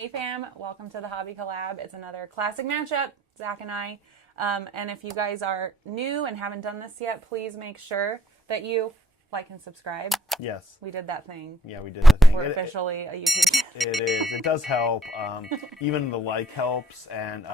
Hey fam, welcome to the Hobby Collab. It's another classic matchup, Zach and I. And if you guys are new and haven't done this yet, please make sure that you like and subscribe. Yes. We did that thing. Yeah, we did the thing. We're officially a YouTube channel. It is. It does help. Even the like helps. And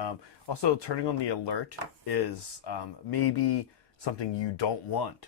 also turning on the alert is maybe something you don't want.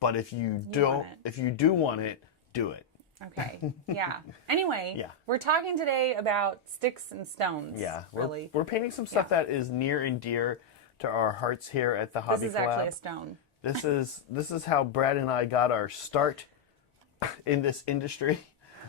But if you do want it, do it. Okay. Yeah. Anyway, Yeah. We're talking today about sticks and stones. Yeah. Really. We're painting some stuff that is near and dear to our hearts here at the Hobby Collab. This is actually a stone. This is how Brad and I got our start in this industry,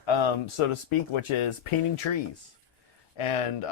so to speak, which is painting trees. And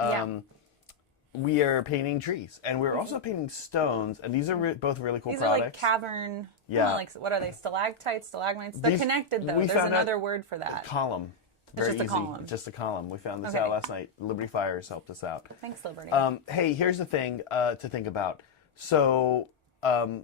we are painting trees, and we're also painting stones. And these are both really cool products. These are like cavern. Yeah. Like, what are they? Stalactites, stalagmites. They're connected though. There's another word for that. Column. It's Very just a easy. column. Just a column. We found this out last night. Liberty Fires helped us out. Thanks, Liberty. Hey, here's the thing to think about. So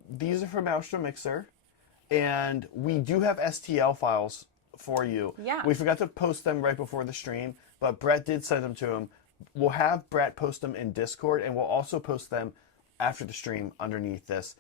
these are from Maelstrom Mixer, and we do have STL files for you. Yeah. We forgot to post them right before the stream, but Brett did send them to him. We'll have Brett post them in Discord, and we'll also post them after the stream underneath this.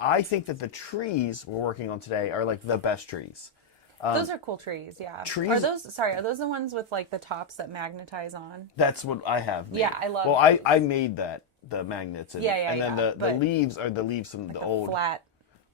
I think that the trees we're working on today are like the best trees. Those are cool trees, yeah. Trees. Are those the ones with like the tops that magnetize on? That's what I have made. Yeah, I love Well, those. I made that, the magnets. And, and then the leaves are the leaves from the old. Flat.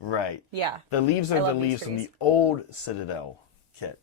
Right. Yeah. The leaves are the leaves from the old Citadel kit.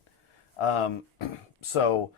So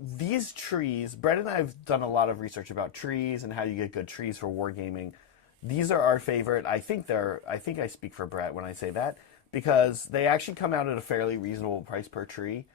these trees, Brett and I have done a lot of research about trees and how you get good trees for wargaming. These are our favorite. I think I speak for Brett when I say that, because they actually come out at a fairly reasonable price per tree.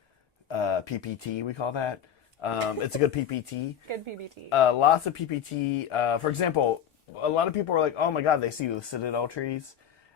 PPT, we call that. It's a good PPT. Good PPT. Lots of PPT. For example, a lot of people are like, oh my god, they see the Citadel trees.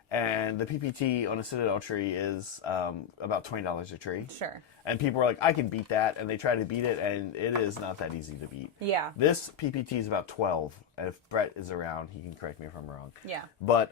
And the PPT on a Citadel tree is about $20 a tree. Sure. And people are like, I can beat that. And they try to beat it, and it is not that easy to beat. Yeah. This PPT is about 12. And if Brett is around, he can correct me if I'm wrong. Yeah. But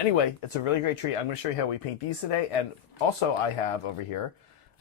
anyway, it's a really great tree. I'm going to show you how we paint these today. And also I have over here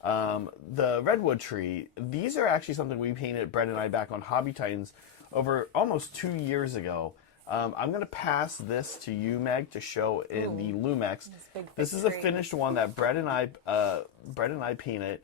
the redwood tree. These are actually something we painted, Brett and I, back on Hobby Titans over almost 2 years ago. I'm going to pass this to you, Meg, to show in the Lumex. This is a finished one that Brett and I painted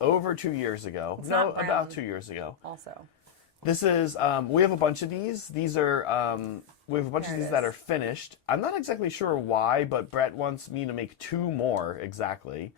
over 2 years ago. No, about 2 years ago. Also. This is, we have a bunch of these. These are, we have a bunch of these that are finished. I'm not exactly sure why, but Brett wants me to make 2 more exactly.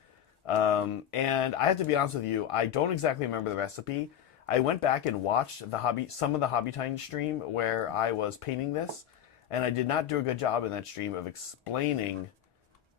And I have to be honest with you, I don't exactly remember the recipe. I went back and watched some of the Hobby Time stream where I was painting this, and I did not do a good job in that stream of explaining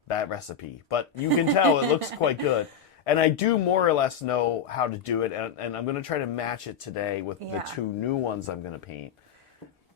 that recipe. But you can tell it looks quite good. And I do more or less know how to do it, and I'm going to try to match it today with the 2 new ones I'm going to paint.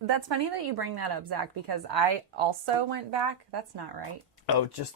That's funny that you bring that up, Zach, because I also went back. That's not right. Oh, just,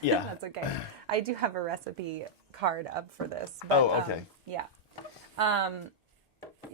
yeah. That's okay. I do have a recipe card up for this. But, okay. Yeah.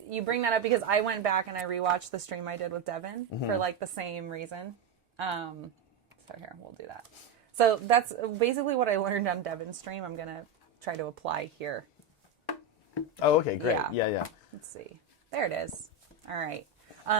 You bring that up because I went back and I rewatched the stream I did with Devin for like the same reason. So here, we'll do that. So that's basically what I learned on Devin's stream. I'm going to try to apply here. Oh, okay, great. Yeah. Let's see. There it is. All right.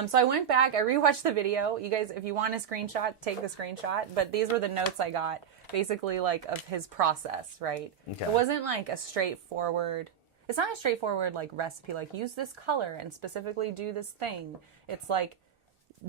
So I went back, I rewatched the video. You guys, if you want a screenshot, take the screenshot. But these were the notes I got, basically like of his process, right? Okay. It wasn't like a straightforward... It's not a straightforward like recipe, like use this color and specifically do this thing. It's like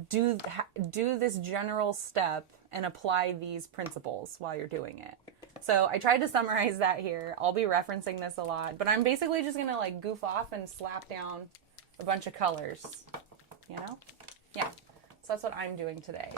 do this general step and apply these principles while you're doing it. So I tried to summarize that here. I'll be referencing this a lot, but I'm basically just going to like goof off and slap down a bunch of colors, you know? Yeah. So that's what I'm doing today.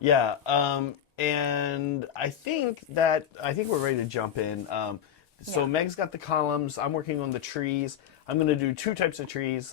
Yeah. And I think we're ready to jump in. So Meg's got the columns. I'm working on the trees. I'm going to do 2 types of trees.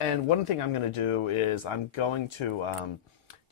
And one thing I'm going to do is I'm going to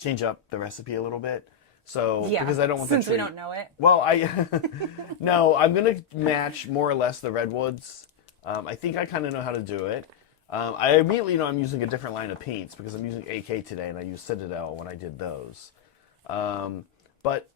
change up the recipe a little bit. So because I don't want since we don't know it. Well, no, I'm going to match more or less the redwoods. I think I kind of know how to do it. I immediately know I'm using a different line of paints because I'm using AK today and I used Citadel when I did those. But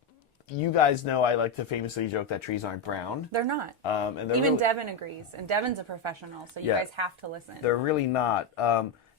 you guys know I like to famously joke that trees aren't brown. They're not. And they're Even really, Devin agrees, and Devin's a professional, so you guys have to listen. They're really not.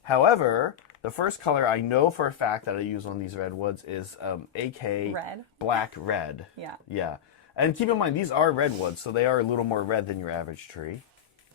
However, the first color I know for a fact that I use on these redwoods is AK Red? Black Red. Yeah. Yeah. And keep in mind, these are redwoods, so they are a little more red than your average tree.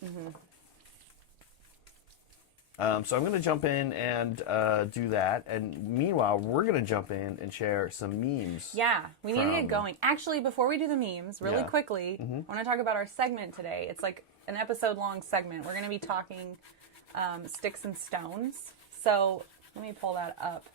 Mm-hmm. So I'm going to jump in and do that. And meanwhile, we're going to jump in and share some memes. Yeah, we need to get going. Actually, before we do the memes, really quickly, I want to talk about our segment today. It's like an episode-long segment. We're going to be talking sticks and stones. So let me pull that up.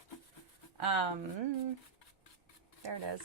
There it is.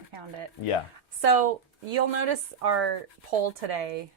I found it. Yeah. So you'll notice our poll today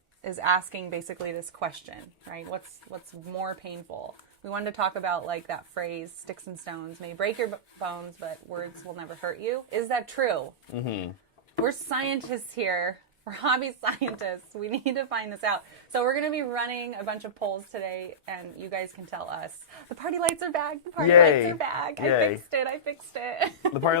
is asking basically this question, right? What's more painful? We wanted to talk about like that phrase, sticks and stones may break your bones, but words will never hurt you. Is that true? Mm-hmm. We're scientists here. We're hobby scientists. We need to find this out. So we're going to be running a bunch of polls today, and you guys can tell us. The party lights are back. The party lights are back. Yay. I fixed it. The party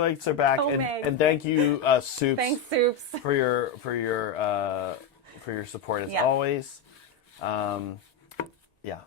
lights are back, and thank you, Soups. Thanks, Soups, for your support as always. Yeah.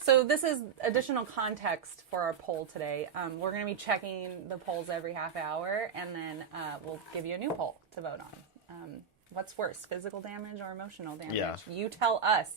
So this is additional context for our poll today. We're going to be checking the polls every half hour, and then we'll give you a new poll to vote on. What's worse, physical damage or emotional damage? Yeah. You tell us.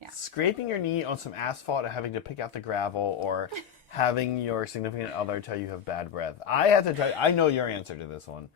Yeah. Scraping your knee on some asphalt and having to pick out the gravel, or having your significant other tell you have bad breath. I have to tell you, I know your answer to this one.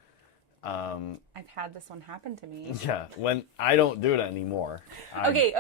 I've had this one happen to me. Yeah, when I don't do it anymore. Okay.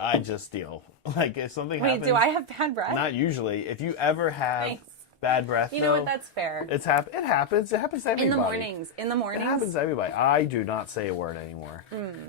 I just deal. Like if something happens. Wait, do I have bad breath? Not usually. If you ever have bad breath, you know what? That's fair. It happens. It happens to everybody. In the mornings. It happens to everybody. I do not say a word anymore.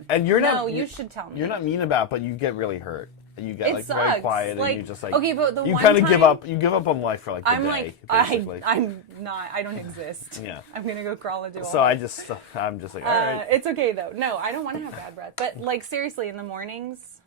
And you're not. No, you should tell me. You're not mean about it, but you get really hurt. You get like very quiet, and you just like. Okay, but the you one kind of time, give up. You give up on life for like the I'm day. Like, basically. I'm not. I don't exist. Yeah. I'm gonna go crawl into. So I'm just like, all right. It's okay though. No, I don't want to have bad breath. But like seriously, in the mornings,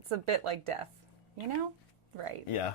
it's a bit like death. You know? Right. Yeah.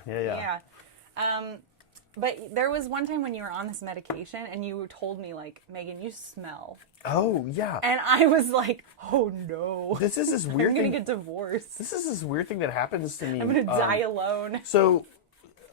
But there was one time when you were on this medication and you told me, like, Megan, you smell. Oh, yeah. And I was like, oh, no. This is this weird I'm going to get divorced. This is this weird thing that happens to me. I'm going to die alone. So,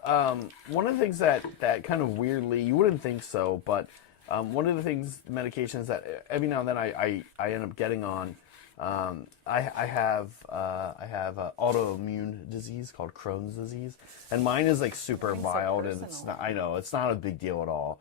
one of the things that kind of weirdly, you wouldn't think so, but one of the things, medications that every now and then I end up getting on, I have autoimmune disease called Crohn's disease, and mine is like super mild, and it's not. I know it's not a big deal at all.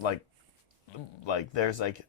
Like there's like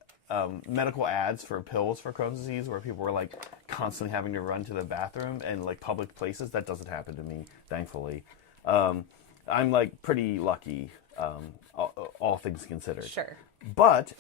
medical ads for pills for Crohn's disease where people were like constantly having to run to the bathroom and like public places. That doesn't happen to me, thankfully. I'm like pretty lucky, all things considered. Sure. But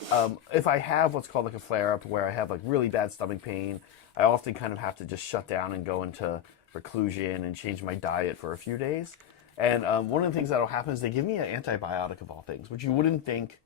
if I have what's called like a flare-up where I have like really bad stomach pain, I often kind of have to just shut down and go into reclusion and change my diet for a few days. And one of the things that'll happen is they give me an antibiotic of all things, which you wouldn't think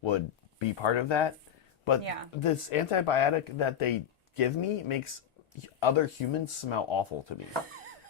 would be part of that. But this antibiotic that they give me makes other humans smell awful to me.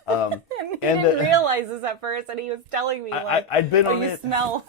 And he didn't realize this at first, and he was telling me, I'd been on you it. Smell.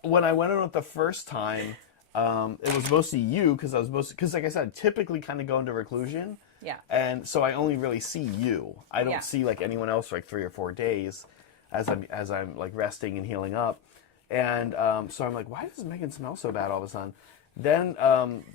When I went on it the first time, it was mostly you, because like I said, typically kind of go into reclusion. Yeah. And so I only really see you. I don't see like anyone else for like 3 or 4 days as I'm like resting and healing up. And so I'm like, why does Megan smell so bad all of a sudden? Then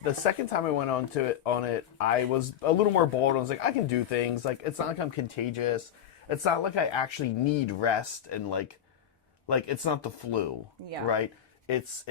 the second time I went on it, I was a little more bold. I was like, I can do things. Like it's not like I'm contagious. It's not like I actually need rest and like it's not the flu, right? It's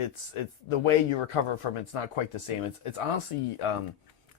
the way you recover from it's not quite the same. It's honestly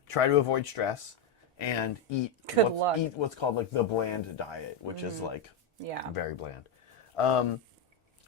try to avoid stress and eat what's called like the bland diet, which is like very bland.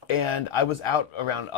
And I was out around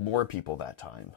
more people that time.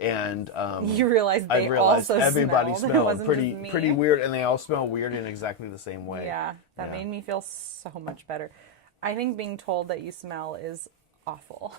And you realized I realized also everybody smelled pretty weird, and they all smell weird in exactly the same way. Yeah, that made me feel so much better. I think being told that you smell is awful.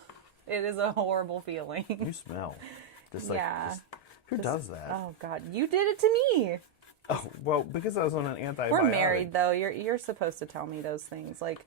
It is a horrible feeling. You smell. Who does that? Oh God, you did it to me. Oh well, because I was on an antibiotic. We're married though. You're supposed to tell me those things. Like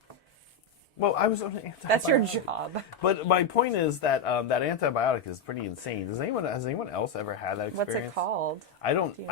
Well, I was on an antibiotic. That's your job. But my point is that that antibiotic is pretty insane. Has anyone else ever had that experience? What's it called? I don't know.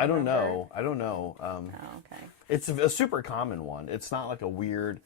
I don't know. Oh, okay. It's a super common one. It's not like a weird.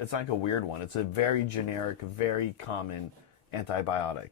It's not like a weird one. It's a very generic, very common antibiotic.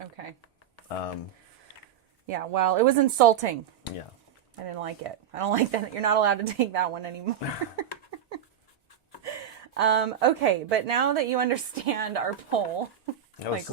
Okay. Yeah. Well, it was insulting. Yeah. I didn't like it. I don't like that. You're not allowed to take that one anymore. Okay, but now that you understand our poll, that was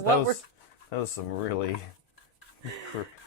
some really.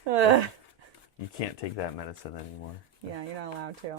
You can't take that medicine anymore. Yeah, you're not allowed to.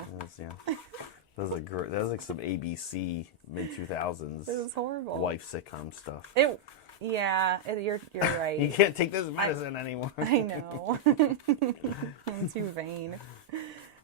That was like some ABC mid-2000s. It was horrible. Wife sitcom stuff. You're right. You can't take this medicine anymore. I know. I'm too vain.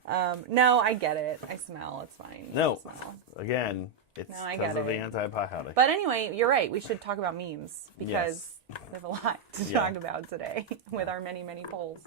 No, I get it. I smell. It's fine. No, Smell. Again, it's because of the antibiotic. But anyway, you're right. We should talk about memes because we have a lot to talk about today with our many, many polls.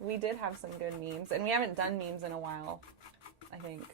We did have some good memes, and we haven't done memes in a while, I think.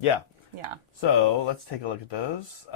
Yeah. Yeah. So let's take a look at those.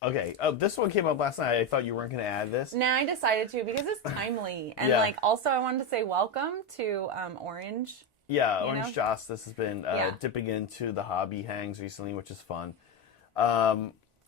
Okay. Oh, this one came up last night. I thought you weren't going to add this. No, I decided to because it's timely. And also I wanted to say welcome to Orange. Yeah, Orange Justice has been dipping into the hobby hangs recently, which is fun.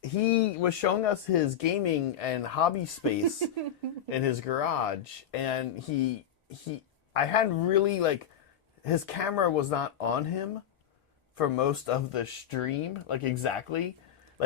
He was showing us his gaming and hobby space in his garage, and I hadn't really, his camera was not on him for most of the stream, exactly.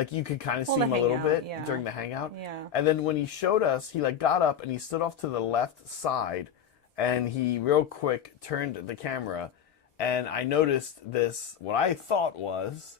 You could kind of see him a little bit during the hangout. Yeah. And then when he showed us, he got up and he stood off to the left side, and he real quick turned the camera, and I noticed this, what I thought was,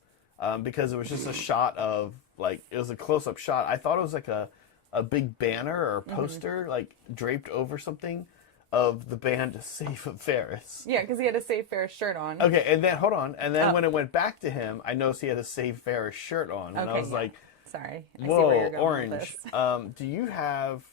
because it was just a shot of, it was a close-up shot. I thought it was a big banner or a poster, draped over something of the band Save Ferris. Yeah, because he had a Save Ferris shirt on. Okay, and then, hold on. And then when it went back to him, I noticed he had a Save Ferris shirt on. And I was like, sorry. I whoa, see where you're going Orange. With this. Do you have,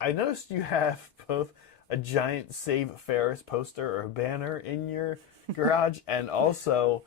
I noticed you have both a giant Save Ferris poster or a banner in your garage, and also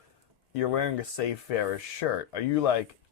you're wearing a Save Ferris shirt. Are you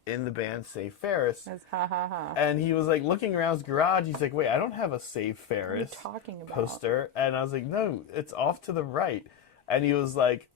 in the band Save Ferris? That's ha ha ha. And he was looking around his garage. He's like, wait, I don't have a Save Ferris what are you talking about? poster. And I was like, no, it's off to the right. And he was like,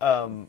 no,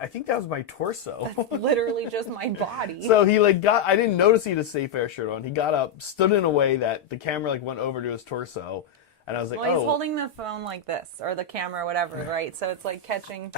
I think that was my torso. That's literally just my body. So he I didn't notice he had a Safe Air shirt on. He got up, stood in a way that the camera went over to his torso. And I was like, well, he's holding the phone like this, or the camera, or whatever, right? So it's catching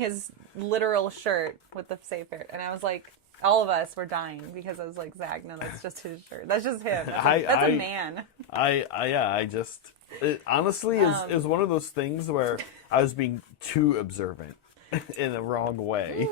his literal shirt with the Safe Air. And I was like, all of us were dying because I was like, Zach, no, that's just his shirt. That's just him. That's a man. It honestly is one of those things where I was being too observant in the wrong way.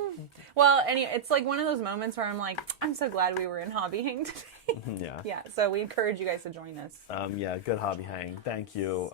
Well, it's one of those moments where I'm like, I'm so glad we were in Hobby Hang today. Yeah. Yeah. So we encourage you guys to join us. Good Hobby Hang. Thank you.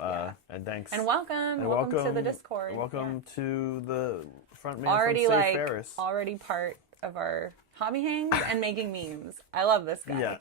And thanks. And welcome. Welcome to the Discord. Welcome to the front man already from Safe Ferris. Already part of our hobby hangs and making memes. I love this guy. Yeah.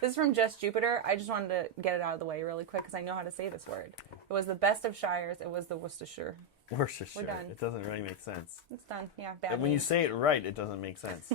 This is from Just Jupiter. I just wanted to get it out of the way really quick because I know how to say this word. It was the best of Shires. It was the Worcestershire. Worcestershire. We're done. It doesn't really make sense. It's done. Yeah. And when you say it right, it doesn't make sense.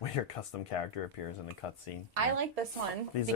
When your custom character appears in a cutscene. I like this one This is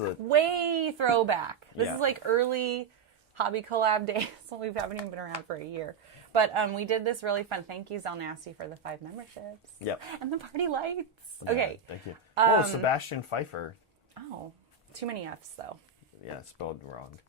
a way throwback. This is early hobby collab days. So we haven't even been around for a year. But we did this really fun. Thank you, Zell Nasty, for the 5 memberships. Yep. And the party lights. Yeah, Okay. Thank you. Oh, Sebastian Pfeiffer. Oh, too many F's though. Yeah, spelled wrong.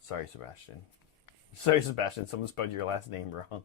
Sorry, Sebastian. Sorry, Sebastian. Someone spelled your last name wrong.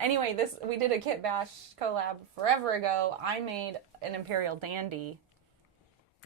Anyway, we did a Kit Bash collab forever ago. I made an Imperial Dandy.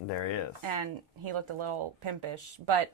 There he is. And he looked a little pimpish, but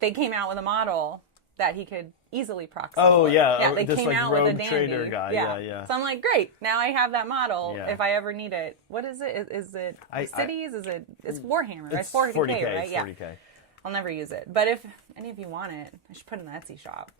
they came out with a model that he could easily proxy. Oh, yeah. Yeah, they this came out with a rogue Dandy. trader guy. Yeah. So I'm like, great. Now I have that model Yeah. if I ever need it. What is it? Is it Cities? It's Warhammer. It's It's 40K, right? It's Yeah. 40K. I'll never use it. But if any of you want it, I should put it in the Etsy shop.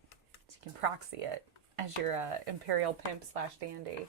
So you can proxy it as your Imperial Pimp / Dandy.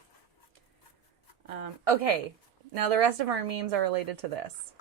Okay. Now the rest of our memes are related to this.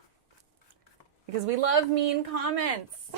Because we love mean comments.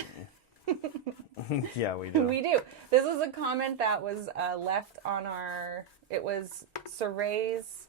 Yeah, we do. We do. This is a comment that was left on our, it was Saray's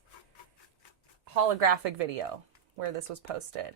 holographic video where this was posted.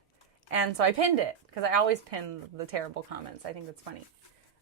And so I pinned it because I always pin the terrible comments. I think that's funny.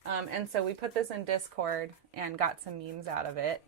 And so we put this in Discord and got some memes out of it.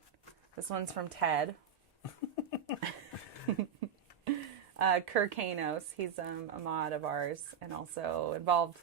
This one's from Ted. Kirkanos. He's a mod of ours and also involved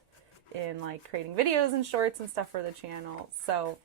in like creating videos and shorts and stuff for the channel. So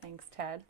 thanks, Ted.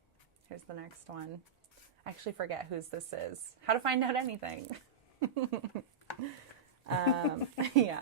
Here's the next one. I actually forget whose this is. How to find out anything. Yeah.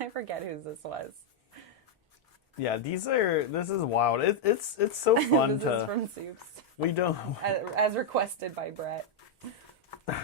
I forget whose this was. Yeah, this is wild. It's so fun This is from Soups. We don't. As requested by Brett.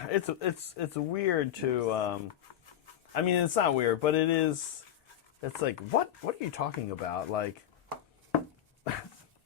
It's weird to. I mean, it's not weird, but it is. It's like what are you talking about? Like,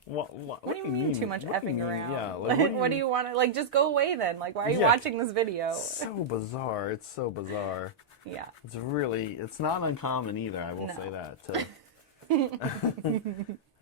what do you mean too much effing around? Yeah, like, what do you want to like? Just go away then. Like, why are you watching this video? So bizarre. It's so bizarre. Yeah. It's not uncommon either. I will say that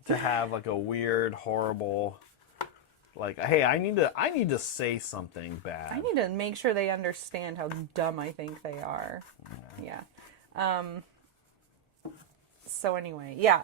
to have like a weird, horrible. Like, hey, I need to say something bad. I need to make sure they understand how dumb I think they are. Yeah. So anyway, yeah,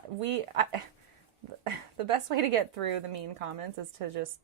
the best way to get through the mean comments is to just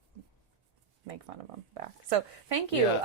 make fun of them back. So thank you,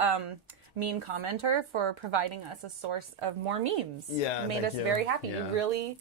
mean commenter, for providing us a source of more memes. Yeah, you made us very happy. You really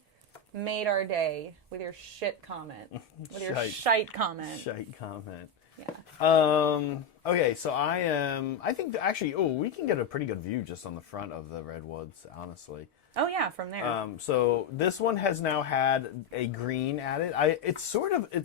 made our day with your shit comment, with your shite comment. Shite comment. Yeah. Okay, so I think that actually, we can get a pretty good view just on the front of the redwoods, honestly. Oh yeah, from there. So this one has now had a green added. It's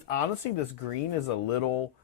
honestly, this green is a little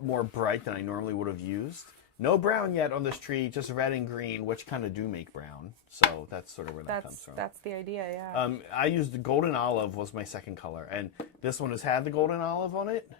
more bright than I normally would have used. No brown yet on this tree, just red and green, which kind of do make brown. So that's sort of where that comes from. That's the idea, yeah. I used the golden olive was my second color, and this one has had the golden olive on it.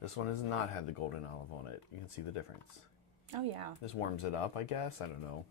This one has not had the golden olive on it. You can see the difference. Oh, yeah. This warms it up, I guess. I don't know.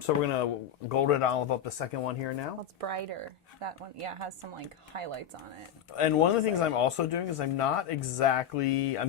So we're going to golden olive up the second one here now. Well, it's brighter. That one, has some, like, highlights on it. And one of the things I'm also doing is I'm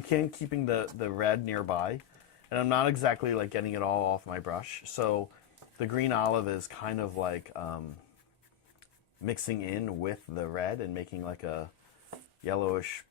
keeping the red nearby. And I'm not exactly, like, getting it all off my brush. So the green olive is kind of, like, mixing in with the red and making, like, a yellowish,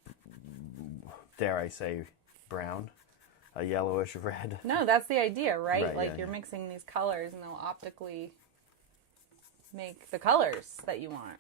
dare I say, brown, a yellowish red. No, that's the idea, right? Like, you're mixing these colors, and they'll optically make the colors that you want.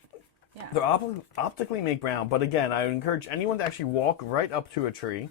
Yeah. They'll optically make brown, but again, I would encourage anyone to actually walk right up to a tree.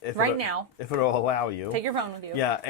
If now. If it'll allow you. Take your phone with you. Yeah,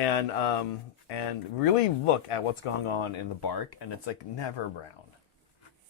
and really look at what's going on in the bark, and it's like never brown.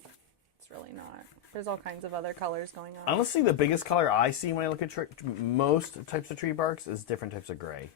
It's really not. There's all kinds of other colors going on. Honestly, the biggest color I see when I look at most types of tree barks is different types of gray.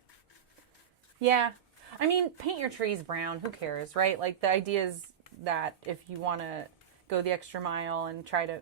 Yeah. I mean, paint your trees brown. Who cares, right? Like, the idea is that if you want to go the extra mile and try to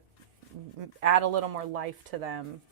add a little more life to them,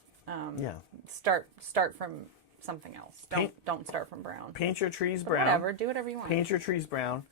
start from something else. Don't start from brown. Paint your trees brown. Whatever. Do whatever you want. Paint your trees brown.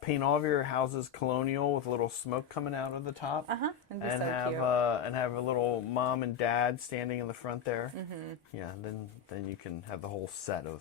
Paint all of your houses colonial with a little smoke coming out of the top. And have a little mom and dad standing in the front there. Yeah, then you can have the whole set of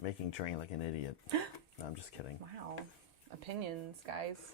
making terrain like an idiot. No, I'm just kidding. Wow. Opinions, guys.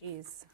Jeez.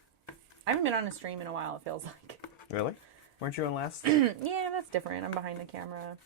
I haven't been on a stream in a while, it feels like. Really? Weren't you on last? Yeah, that's different. I'm behind the camera.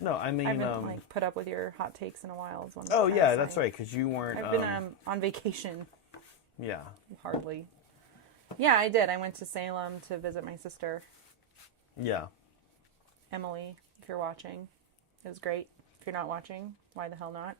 No, I mean, I haven't put up with your hot takes in a while. Is one oh yeah, that's right, because you weren't. I've been on vacation. Yeah. Hardly. Yeah, I did. I went to Salem to visit my sister. Yeah. Emily, if you're watching, it was great. If you're not watching, why the hell not?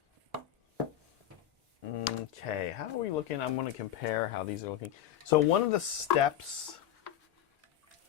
Okay, how are we looking? I'm going to compare how these are looking. So one of the steps,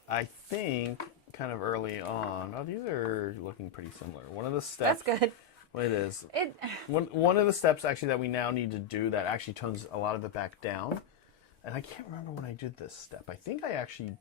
I think, kind of early on. Oh, these are looking pretty similar. One of the steps. That's good. Well, it is. One of the steps actually that we now need to do that actually tones a lot of it back down. And I can't remember when I did this step. I think I actually.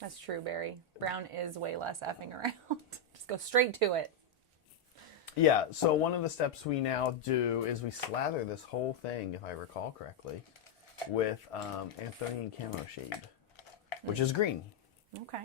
That's true, Barry. Brown is way less effing around. Just go straight to it. Yeah, so one of the steps we now do is we slather this whole thing, if I recall correctly, with Anthonian Camo Shade, which is green. Okay.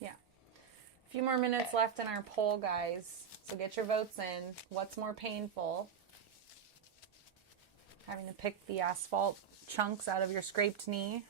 Yeah. A few more minutes left in our poll, guys. So get your votes in. What's more painful? Having to pick the asphalt chunks out of your scraped knee?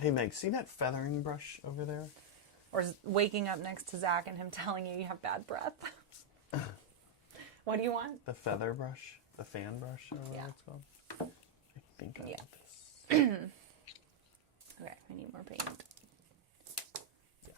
Hey, Meg, see that feathering brush over there? Or waking up next to Zach and him telling you have bad breath? What do you want? The feather brush? The fan brush? I don't know what it's called. I think I want this. Okay, I need more paint. Yeah.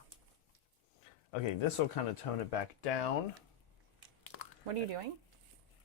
Okay, this will kind of tone it back down. What are you doing?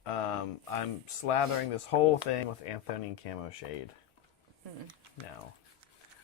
I'm slathering this whole thing with Anthonian Camo Shade now.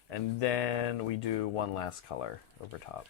And then we do one last color over top,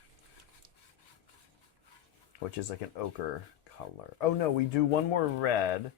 which is like an ochre color. Oh no, we do one more red,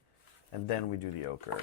and then we do the ochre.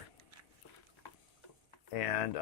And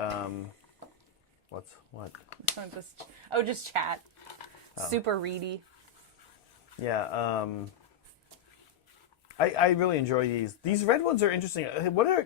what? Just chat. Oh. Super reedy. Yeah. I really enjoy these. These redwoods are interesting.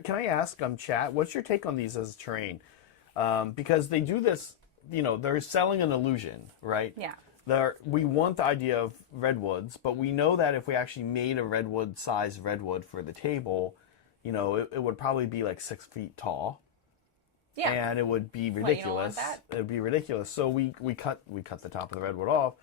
Can I ask chat? What's your take on these as terrain? Because they do this. They're selling an illusion, right? Yeah. We want the idea of redwoods, but we know that if we actually made a redwood-sized redwood for the table, it would probably be like 6 feet tall. Yeah. And it would be ridiculous. You don't want that? It would be ridiculous. So we cut the top of the redwood off.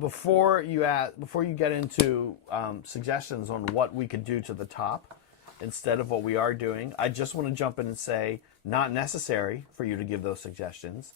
Before you get into suggestions on what we could do to the top instead of what we are doing, I just want to jump in and say, not necessary for you to give those suggestions.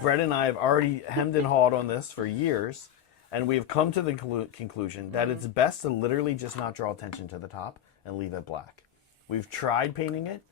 Brett and I have already hemmed and hawed on this for years, and we've come to the conclusion that it's best to literally just not draw attention to the top and leave it black. We've tried painting it.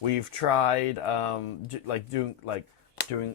We've tried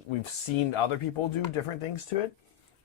we've seen other people do different things to it,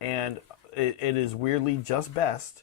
and it is weirdly just best.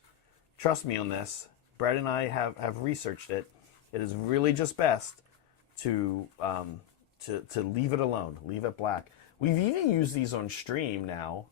Trust me on this. Brett and I have researched it. It is really just best to leave it alone, leave it black. We've even used these on stream now.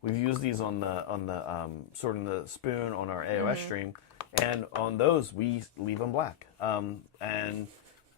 We've used these on the Sword in the Spoon on our AOS stream, and on those we leave them black. And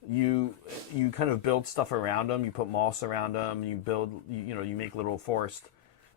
you kind of build stuff around them. You put moss around them. You build you make little forest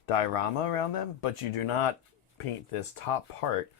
diorama around them, but you do not paint this top part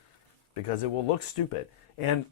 because it will look stupid. And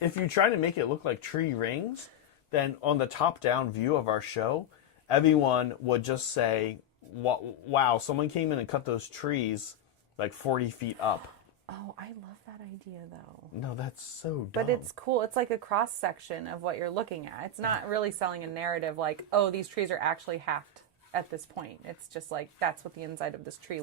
if you try to make it look like tree rings, then on the top-down view of our show, everyone would just say, wow, someone came in and cut those trees like 40 feet up. Oh, I love that idea, though. No, that's so dumb. But it's cool. It's like a cross-section of what you're looking at. It's not really selling a narrative like, oh, these trees are actually hacked at this point. It's just like, that's what the inside of this tree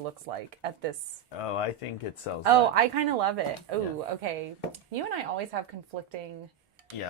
looks like at this. Oh, I think it sells that. I kind of love it. Oh, yeah. Okay. You and I always have conflicting you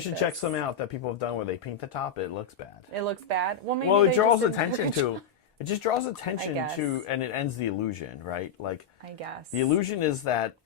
should check some out that people have done where they paint the top. It looks bad. It looks bad? Well, maybe it draws attention to... It just draws attention to, and it ends the illusion, right? Like, I guess the illusion is that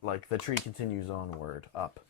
like the tree continues onward up.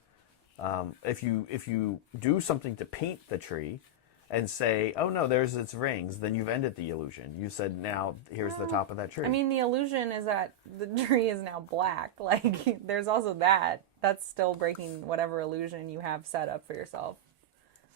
If you do something to paint the tree, and say, oh no, there's its rings, then you've ended the illusion. You said, now here's the top of that tree. I mean, the illusion is that the tree is now black. Like, there's also that. That's still breaking whatever illusion you have set up for yourself,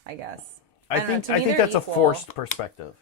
I guess. I think that's a forced perspective.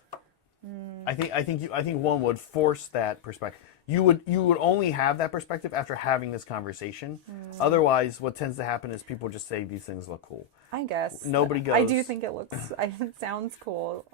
I think one would force that perspective. You would only have that perspective after having this conversation. Otherwise, what tends to happen is people just say these things look cool. I guess. Nobody goes... I do think it looks... it sounds cool.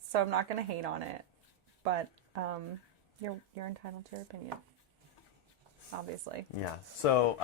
So I'm not going to hate on it. But you're entitled to your opinion. Obviously. Yeah. So...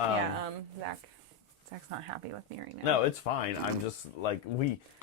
Zach's not happy with me right now. No, it's fine. I'm just like...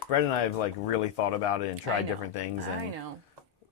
Brett and I have like really thought about it and tried different things. And I know.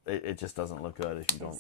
It just doesn't look good if you don't...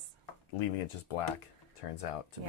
Leaving it just black turns out to be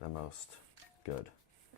the most good.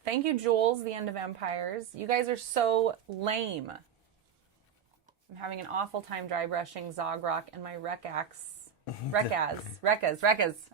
Thank you, Jules, the End of Empires. You guys are so lame. I'm having an awful time dry brushing Zogrock and my Rekaz.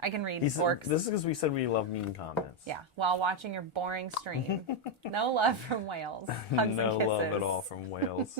I can read orcs. This is because we said we love mean comments. Yeah, while watching your boring stream. No love from Wales. Hugs no and kisses. Love at all from Wales.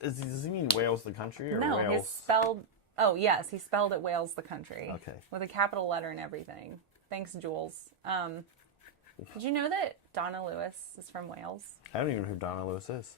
Does he mean Wales the country or no, Wales? No, it's spelled Oh, yes. He spelled it Wales, the country. Okay. With a capital letter and everything. Thanks, Jules. Did you know that Donna Lewis is from Wales? I don't even know who Donna Lewis is.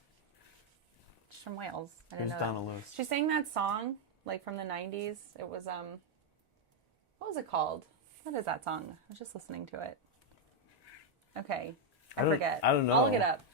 She's from Wales. I didn't Who's know Donna that. Lewis? She sang that song, like, from the 90s. It was, what was it called? What is that song? I was just listening to it. Okay. I forget. I don't know. I'll look it up.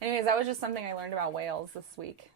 Anyways, that was just something I learned about Wales this week.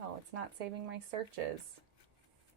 Oh, it's not saving my searches.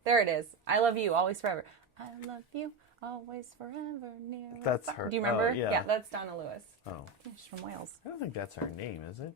There it is. I love you, always forever. I love you, always forever, near. That's her. Do you remember? Oh, yeah. Yeah, that's Donna Lewis. Oh. Yeah, she's from Wales. I don't think that's her name, is it?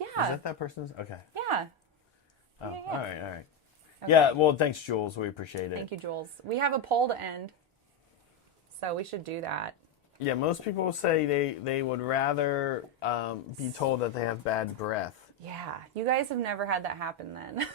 Yeah. Is that that person's? Okay. Yeah. Oh, Yeah. all right, all right. Okay. Yeah, well, thanks, Jules. We appreciate it. Thank you, Jules. We have a poll to end, so we should do that. Yeah, most people say they would rather be told that they have bad breath. Yeah, you guys have never had that happen then.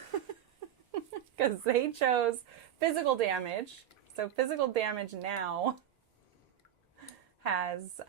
Because they chose physical damage. So physical damage now has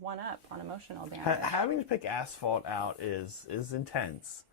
one up on emotional damage. Having to pick asphalt out is intense.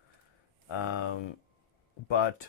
But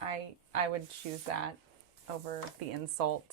I would choose that over the insult.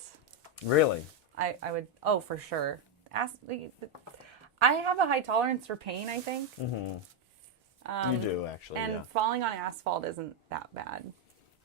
really, I would, oh, for sure. I have a high tolerance for pain, I think. Mm-hmm. You do, actually, And yeah. falling on asphalt isn't that bad.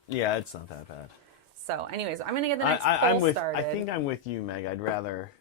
Yeah, it's not that bad. So, anyways, I'm going to get the next poll started. I think I'm with you, Meg. I'd rather...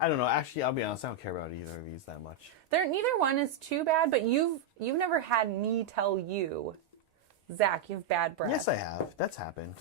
I don't know. Actually, I'll be honest. I don't care about either of these that much. Neither one is too bad, but you've never had me tell you, Zach, you have bad breath. Yes, I have. That's happened.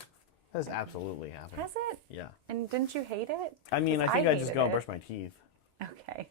That's absolutely happened. Has it? Yeah. And didn't you hate it? I mean, 'Cause I think I just hated go and it. brush my teeth. Okay.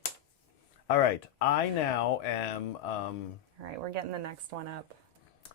All right. I now am... All right, we're getting the next one up.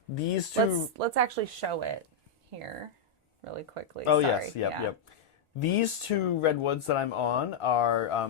these two... Let's actually show it here really quickly. Oh, Sorry. yes. Yep, Yeah. yep. These two redwoods that I'm on are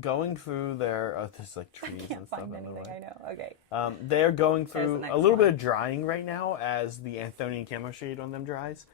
going through their... Oh, there's like trees I can't and stuff find on the anything, way. I know. Okay. They're going There's through the next a little bit one. of drying right now as the Anthonian camo shade on them dries.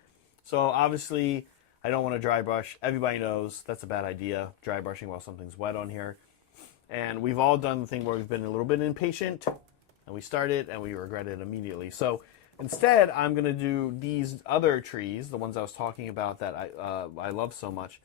So obviously, I don't want to dry brush. Everybody knows that's a bad idea, dry brushing while something's wet on here. And we've all done the thing where we've been a little bit impatient, and we start it, and we regret it immediately. So instead, I'm going to do these other trees, the ones I was talking about that I love so much.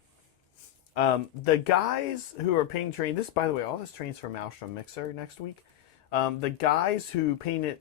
The guys who are painting terrain, this, by the way, all this terrain's for Maelstrom Mixer next week. The guys who painted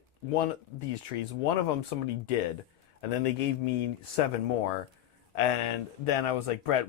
these trees, one of them somebody did, and then they gave me 7 more. And then I was like, Brett,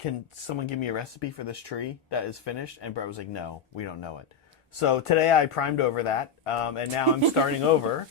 can someone give me a recipe for this tree that is finished? And Brett was like, no, we don't know it. So today I primed over that, and now I'm starting over,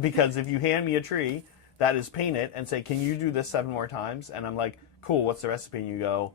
because if you hand me a tree that is painted and say, can you do this 7 more times? And I'm like, cool, what's the recipe? And you go,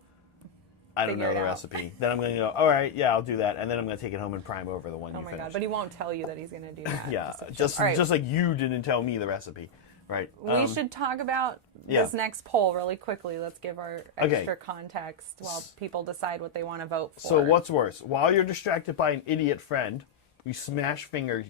I don't know the recipe. Then I'm going to go, all right, yeah, I'll do that. And then I'm going to take it home and prime over the one you finished. Oh my God, but he won't tell you that he's going to do that. Yeah, So just like you didn't tell me the recipe. Right. We should talk about this next poll really quickly. Let's give our extra context while people decide what they want to vote for. So what's worse? While you're distracted by an idiot friend, you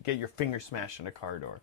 get your finger smashed in a car door.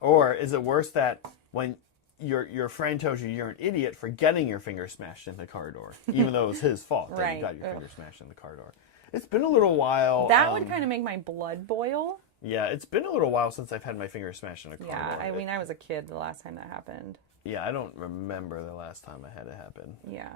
Or is it worse that when your friend tells you you're an idiot for getting your finger smashed in the car door, even though it was his fault that you got your finger smashed in the car door? It's been a little while. That would kind of make my blood boil. Yeah, it's been a little while since I've had my finger smashed in a car door. Yeah, I mean, I was a kid the last time that happened. Yeah, I don't remember the last time I had it happen. Yeah.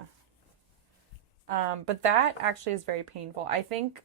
But that actually is very painful. I think,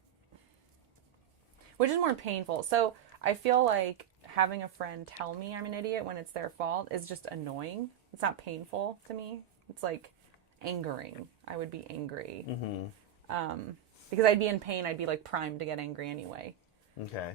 which is more painful. So I feel like having a friend tell me I'm an idiot when it's their fault is just annoying. It's not painful to me. It's like angering. I would be angry. Mm-hmm. Because I'd be in pain. I'd be like primed to get angry anyway. Okay.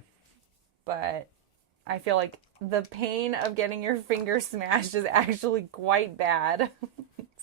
But I feel like the pain of getting your finger smashed is actually quite bad.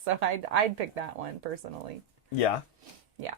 So I'd pick that one personally. Yeah. Yeah.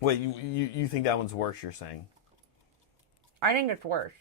Wait, you think that one's worse, you're saying? I think it's worse.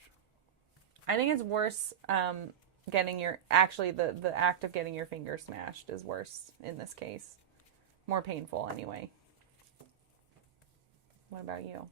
I think it's worse getting the act of getting your finger smashed is worse in this case. More painful anyway. What about you?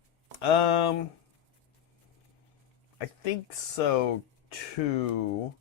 I think so too.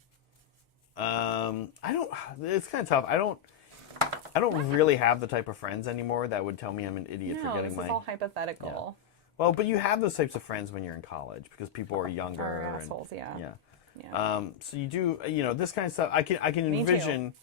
It's kind of tough. I don't really have the type of friends anymore that would tell me I'm an idiot for getting this is all hypothetical. Well, but you have those types of friends when you're in college because people are younger. Are assholes, yeah. Yeah. So you do, this kind of stuff. I can Me envision. too.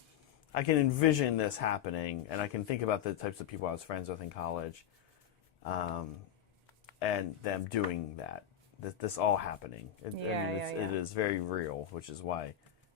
I can envision this happening, and I can think about the types of people I was friends with in college, and them doing that. This all happening. It is very real, which is why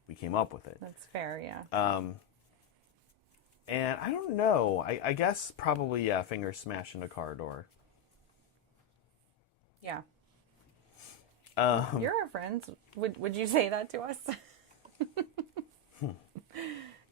we came up with it. That's fair, yeah. And I don't know. I guess probably, fingers smashed in a car door. Yeah. You're our friends. Would you say that to us?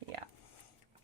Yeah.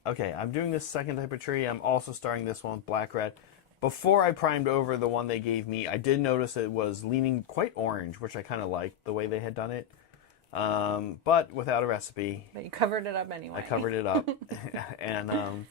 Okay, I'm doing this second type of tree. I'm also starting this one with black red. Before I primed over the one they gave me, I did notice it was leaning quite orange, which I kind of liked the way they had done it. But without a recipe. But you covered it up anyway. I covered it up. And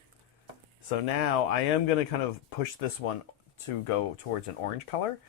so now I am going to kind of push this one to go towards an orange color.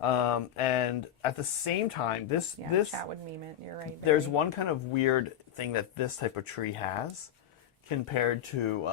And at the same time, this chat would meme it. You're right. There's one kind of weird thing that this type of tree has compared to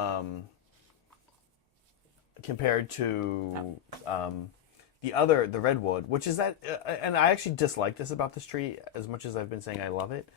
the redwood, which is that, and I actually dislike this about this tree as much as I've been saying I love it,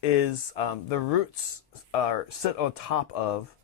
is the roots sit on top of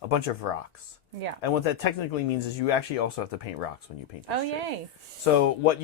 a bunch of rocks. Yeah. And what that technically means is you actually also have to paint rocks when you paint this tree. Yay. So what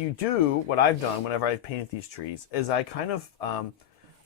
I've done whenever I've painted these trees is I kind of,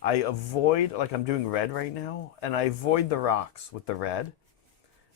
I avoid, like I'm doing red right now, and I avoid the rocks with the red.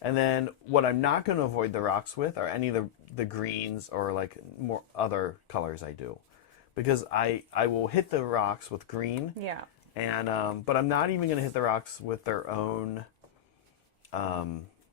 And then what I'm not going to avoid the rocks with are any of the greens or like more other colors I do. Because I will hit the rocks with green. Yeah. And, but I'm not even going to hit the rocks with their own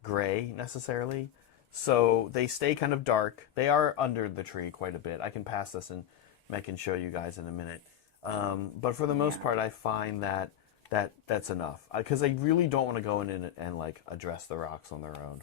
gray necessarily. So they stay kind of dark. They are under the tree quite a bit. I can pass this and Meg can show you guys in a minute. But for the most part, I find that's enough. Because I really don't want to go in and like address the rocks on their own.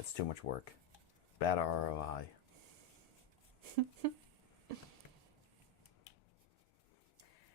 It's too much work. Bad ROI.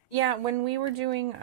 Yeah, when we were doing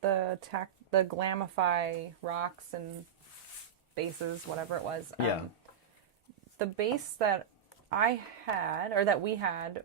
the Glamify rocks and bases, whatever it was, the base that I had, or that we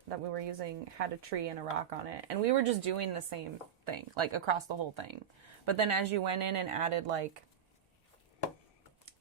were using, had a tree and a rock on it. And we were just doing the same thing, like across the whole thing. But then as you went in and added, like,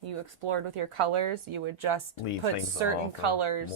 you explored with your colors, you would just put certain colors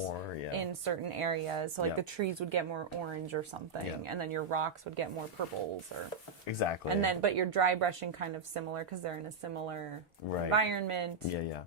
in certain areas. So, like, the trees would get more orange or something. And then your rocks would get more purples or... Exactly. And then, but your dry brushing kind of similar because they're in a similar environment. Yeah.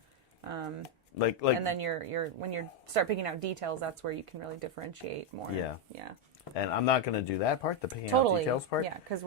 Like, and then when you start picking out details, that's where you can really differentiate more. Yeah. And I'm not going to do that part, the picking out details part. Yeah, because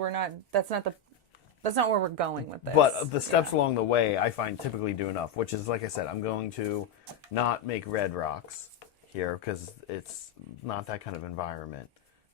that's not where we're going with this. But the steps along the way, I find typically do enough, which is, like I said, I'm going to not make red rocks here because it's not that kind of environment,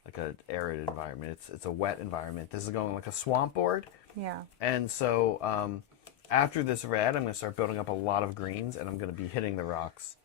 like an arid environment. It's a wet environment. This is going like a swamp board. Yeah. And so after this red, I'm going to start building up a lot of greens, and I'm going to be hitting the rocks.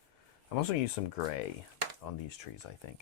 I'm also going to use some gray on these trees, I think.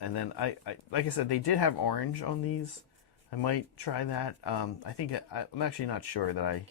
And then, I like I said, they did have orange on these. I might try that. I think I'm actually not sure that I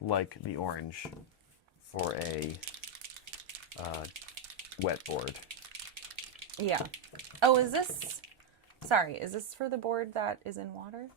like the orange for a wet board. Yeah. Oh, is this for the board that is in water?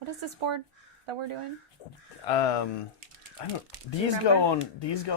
What is this board that we're doing? I don't. These go on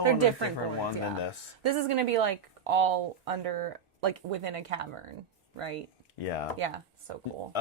a different boards, one than this. This is going to be like all under, like within a cavern, right? Yeah. Yeah. So cool.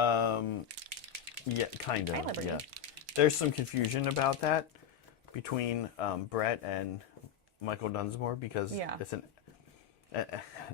Yeah, kind of. Hi, Liberty. Yeah. There's some confusion about that between Brett and Michael Dunsmore because it's an.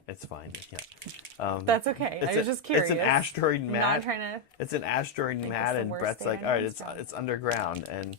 It's fine. Yeah. That's okay. I was just curious. It's an asteroid mat. Not trying to. It's an asteroid mat, and Brett's like, all right, it's underground, and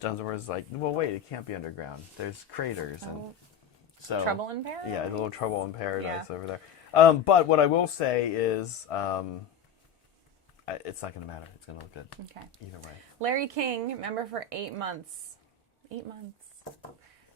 Dunsmore's like, well, wait, it can't be underground. There's craters, and so Trouble in Paradise. Yeah, a little trouble in paradise over there. But what I will say is, it's not going to matter. It's going to look good. Okay. Either way. Larry King, member for 8 months. 8 months.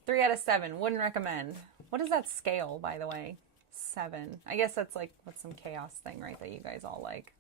3 out of 7. Wouldn't recommend. What is that scale, by the way? 7. I guess that's like what's some chaos thing, right? That you guys all like.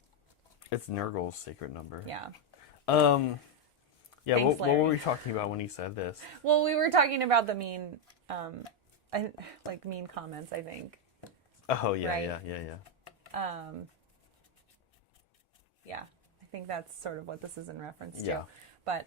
It's Nurgle's secret number. Yeah. Yeah. Thanks, what were we talking about when he said this? Well, we were talking about the mean, mean comments. I think. Oh, yeah, right? yeah. Yeah, I think that's sort of what this is in reference to. Yeah. But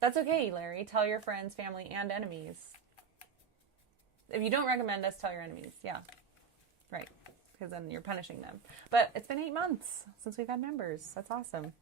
that's okay, Larry. Tell your friends, family, and enemies. If you don't recommend us, tell your enemies. Yeah, right. Because then you're punishing them. But it's been 8 months since we've had members. That's awesome.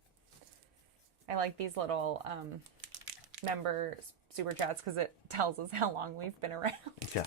I like these little member super chats because it tells us how long we've been around. Yeah.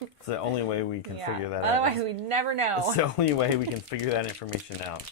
It's the only way we can figure that out. Otherwise, we'd never know. It's the only way we can figure that information out.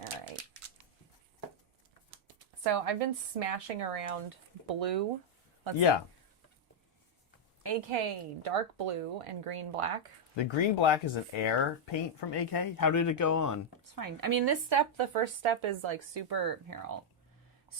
All right. So I've been smashing around blue. Let's see. AK dark blue and green black. The green black is an air paint from AK. How did it go on? It's fine. I mean, this step, the first step is like super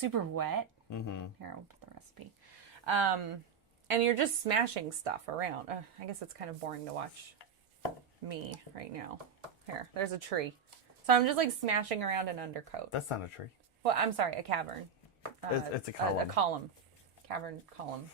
wet. Mm-hmm. Here, I'll put the recipe. And you're just smashing stuff around. I guess it's kind of boring to watch me right now. Here, there's a tree. So I'm just like smashing around an undercoat. That's not a tree. Well, I'm sorry, a cavern. It's a column. A column. Cavern column.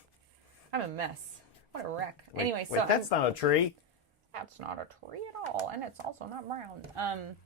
I'm a mess. What a wreck. Wait, Anyway, wait, so that's not a tree. That's not a tree at all, and it's also not brown.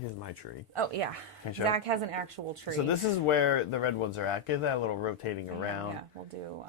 Here's my tree. Oh yeah, Zach has an actual tree. So this is where the red ones are at. Give that a little rotating around. Yeah, we'll do.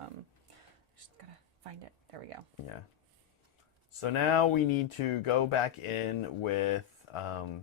Just gotta find it. There we go. Yeah. So now we need to go back in with. You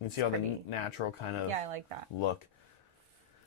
can see all the natural kind of. Yeah, I like that. Look.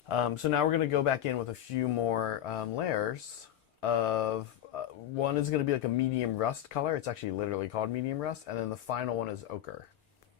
So now we're going to go back in with a few more layers of. One is going to be like a medium rust color. It's actually literally called medium rust, and then the final one is ochre.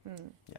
Yeah.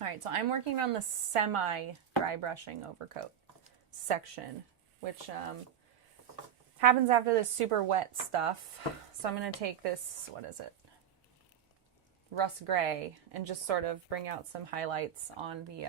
All right, so I'm working on the semi-dry brushing overcoat section, which happens after this super wet stuff. So I'm going to take this, what is it? Rust gray, and just sort of bring out some highlights on the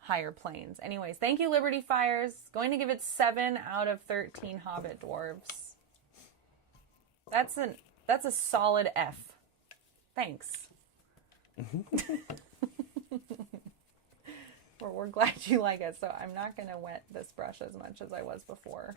higher planes. Anyways, thank you, Liberty Fires. Going to give it 7 out of 13 Hobbit Dwarves. That's a solid F. Thanks. We're glad you like it. So I'm not going to wet this brush as much as I was before.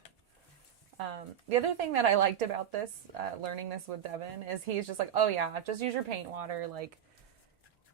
The other thing that I liked about this, learning this with Devin, is he's just like, oh yeah, just use your paint water. Like,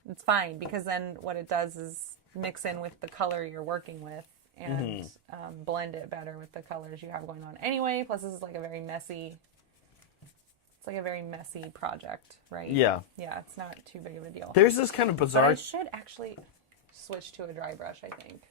it's fine, because then what it does is mix in with the color you're working with and blend it better with the colors you have going on anyway. Plus, this is like a very messy. It's like a very messy project, right? Yeah. Yeah, it's not too big of a deal. There's this kind of bizarre. But I should actually switch to a dry brush, I think.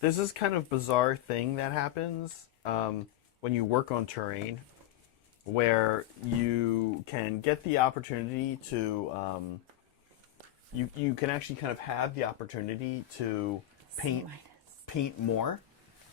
There's this kind of bizarre thing that happens when you work on terrain, where you can get the opportunity to. You can actually kind of have the opportunity to paint more.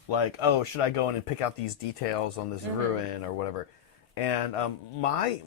Like, oh, should I go in and pick out these details on this ruin or whatever? And my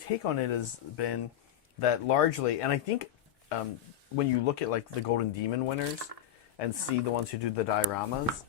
take on it has been that largely, and I think when you look at like the Golden Demon winners and see the ones who do the dioramas,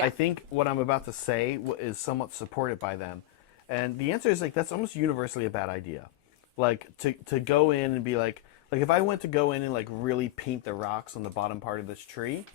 I think what I'm about to say is somewhat supported by them. And the answer is like that's almost universally a bad idea. Like to go in and be like if I went to go in and like really paint the rocks on the bottom part of this tree,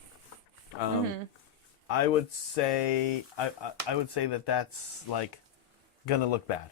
I would say I would say that that's like gonna look bad.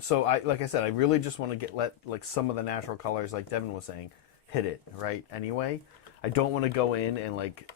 So like I said, I really just want to let like some of the natural colors, like Devin was saying, hit it right anyway. I don't want to go in and like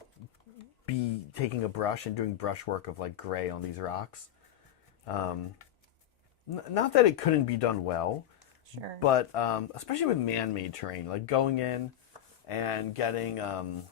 be taking a brush and doing brush work of like gray on these rocks. Not that it couldn't be done well. Sure. But especially with man-made terrain, like going in and getting. So I'm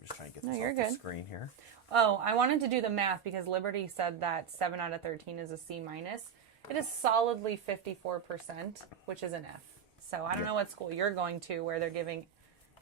just trying to get this off the screen here. Oh, I wanted to do the math because Liberty said that 7 out of 13 is a C minus. It is solidly 54%, which is an F. So I don't know what school you're going to where they're giving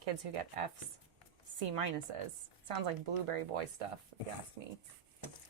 kids who get Fs C minuses. Sounds like Blueberry Boy stuff, if you ask me.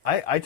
I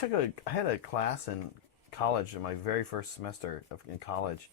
had a class in college in my very first semester in college,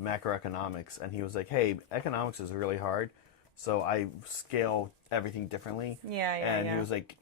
macroeconomics, and he was like, hey, economics is really hard, so I scale everything differently. And he was like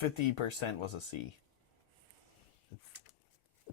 50% was a C. It's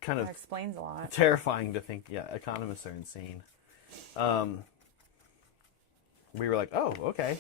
kind of that explains a lot. terrifying to think. Economists are insane. We were like, oh, okay.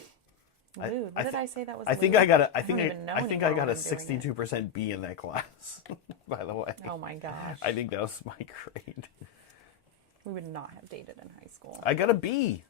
Lewd. What did I say that was? I think lewd? I got a. I don't think even know I think anymore I got when a I'm doing it. 62% B in that class. By the way. Oh my gosh. I think that was my grade. We would not have dated in high school. I got a B.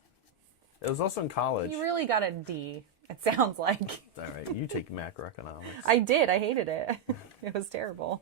It was also in college. You really got a D. It sounds like. All right, you take macroeconomics. I did. I hated it. It was terrible.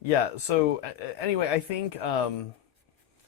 Yeah. So anyway, I think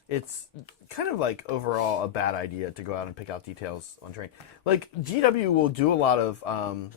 it's kind of like overall a bad idea to go out and pick out details on terrain. Like GW will do a lot of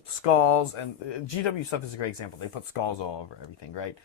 skulls, and GW stuff is a great example. They put skulls all over everything, right?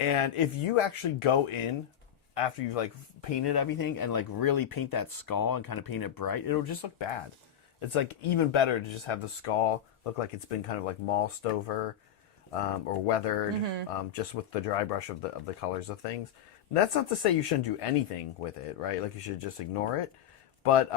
And if you actually go in after you've like painted everything and like really paint that skull and kind of paint it bright, it'll just look bad. It's like even better to just have the skull look like it's been kind of like mossed over or weathered, just with the dry brush of the colors of things. And that's not to say you shouldn't do anything with it, right? Like you should just ignore it. But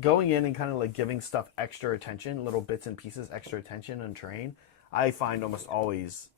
going in and kind of like giving stuff extra attention, little bits and pieces, extra attention on terrain, I find almost always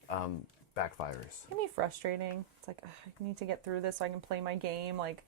backfires. It can be frustrating. It's like, ugh, I need to get through this so I can play my game. Like,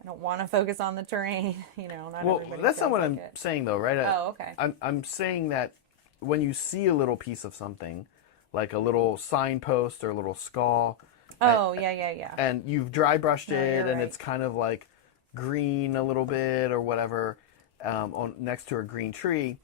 I don't want to focus on the terrain. You know, not Well, everybody that's not feels what like I'm it. saying, though, right? Oh, okay. I'm saying that when you see a little piece of something, like a little signpost or a little skull, Oh, yeah. and you've dry brushed No, it, you're and right. it's kind of like green a little bit or whatever, on next to a green tree,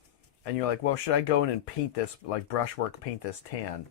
and you're like, well, should I go in and paint this, like brushwork, paint this tan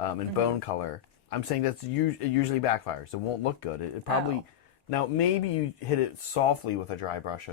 in bone color? I'm saying it usually backfires. It won't look good. It probably Oh. now maybe you hit it softly with a dry brush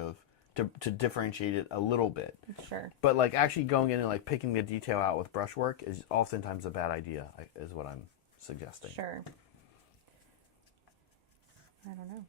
to differentiate it a little bit. Sure. But like actually going in and like picking the detail out with brushwork is oftentimes a bad idea, is what I'm suggesting. Sure. I don't know.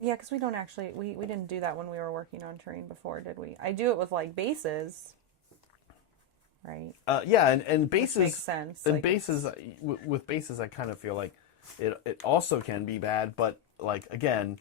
Yeah, because we don't actually, we didn't do that when we were working on terrain before, did we? I do it with like bases, right? Yeah, and bases Which makes sense. and like, bases with bases, I kind of feel like it also can be bad, but like again,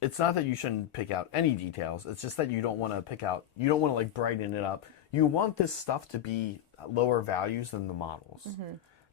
it's not that you shouldn't pick out any details. It's just that you don't want to like brighten it up. You want this stuff to be lower values than the models.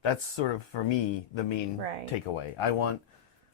That's sort of for me the main takeaway. I want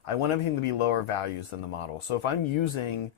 everything to be lower values than the model. So if I'm using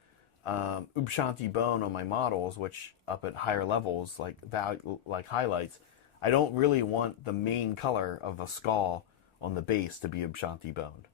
Ubshanti bone on my models, which up at higher levels like highlights, I don't really want the main color of the skull on the base to be Ubshanti bone,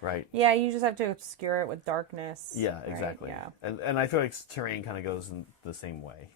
right? Yeah, you just have to obscure it with darkness. Yeah, right? exactly. Yeah. And I feel like terrain kind of goes in the same way.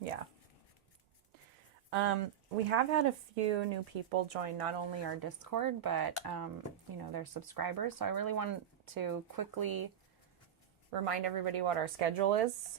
Yeah. We have had a few new people join not only our Discord, but, their subscribers. So I really want to quickly remind everybody what our schedule is.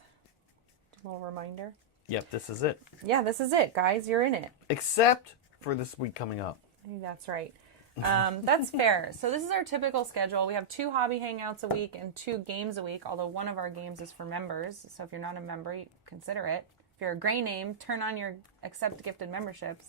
A little reminder. Yep, this is it. Yeah, this is it, guys. You're in it. Except for this week coming up. That's right. That's fair. So this is our typical schedule. We have 2 hobby hangouts a week and 2 games a week, although one of our games is for members. So if you're not a member, consider it. If you're a gray name, turn on your accept gifted memberships.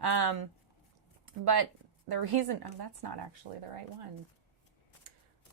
But the reason, that's not actually the right one.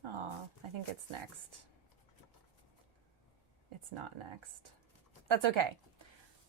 Oh, I think it's next. It's not next. That's okay.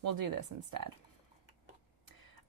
We'll do this instead.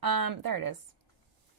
There it is.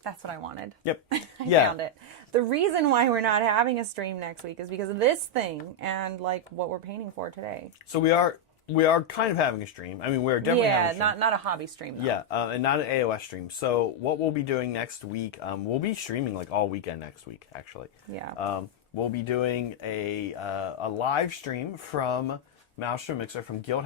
That's what I wanted. Yep. I found it. The reason why we're not having a stream next week is because of this thing and like what we're painting for today. So we are kind of having a stream. I mean, we're definitely having a stream. not a hobby stream though. Yeah, and not an AOS stream. So what we'll be doing next week, we'll be streaming like all weekend next week, actually. Yeah. We'll be doing a live stream from Maelstrom Mixer from Guild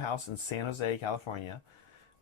House in San Jose, California.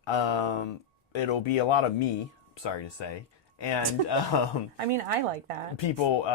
It'll be a lot of me, sorry to say, and I mean, I like that. people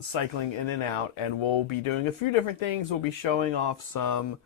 cycling in and out, and we'll be doing a few different things. We'll be showing off some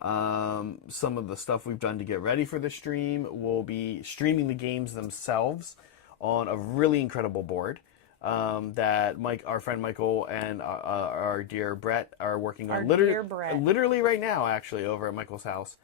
of the stuff we've done to get ready for the stream. We'll be streaming the games themselves on a really incredible board that our friend Michael and our dear Brett are working on. Literally right now, actually, over at Michael's house.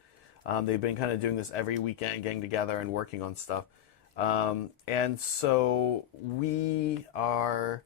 They've been kind of doing this every weekend, getting together and working on stuff. And so we are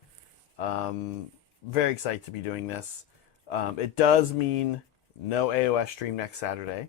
very excited to be doing this. It does mean no AOS stream next Saturday,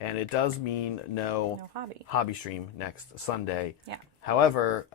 and it does mean no hobby stream next Sunday. Yeah. However,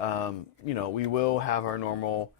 we will have our normal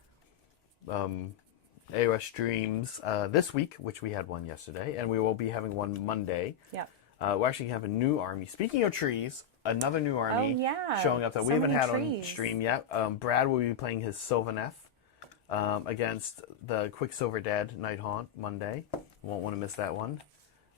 AOS streams this week, which we had one yesterday, and we will be having one Monday. Yeah. We actually have a new army. Speaking of trees, another new army showing up that we haven't had on stream yet. Brad will be playing his Sylvaneth against the Quicksilver Dead Night Haunt Monday. Won't want to miss that one.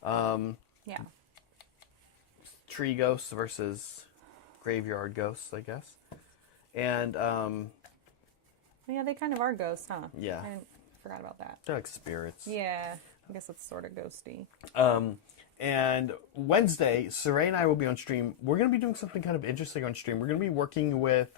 Yeah. Tree ghosts versus graveyard ghosts, I guess. And yeah, they kind of are ghosts, huh? Yeah. I forgot about that. They're like spirits. Yeah, I guess it's sort of ghosty. And Wednesday, Saray and I will be on stream. We're going to be doing something kind of interesting on stream. We're going to be working with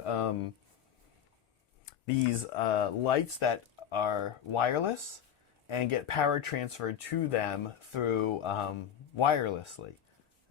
these lights that are wireless and get power transferred to them through wirelessly.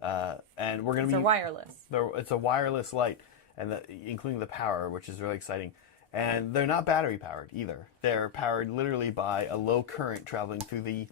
And we're going to be wireless. It's a wireless light, and including the power, which is really exciting. And they're not battery powered either. They're powered literally by a low current traveling through the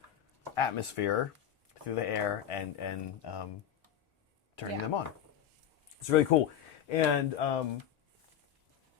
atmosphere, through the air, and turning them on. It's really cool. And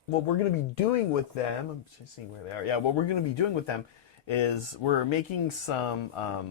what we're going to be doing with them, I'm just seeing where they are. Yeah, what we're going to be doing with them is we're making some, I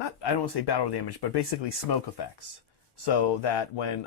don't want to say battle damage, but basically smoke effects. So that when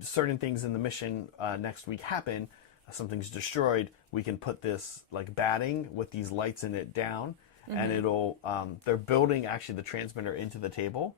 certain things in the mission next week happen, something's destroyed, we can put this like batting with these lights in it down, and it'll they're building actually the transmitter into the table,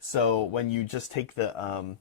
so when you just take the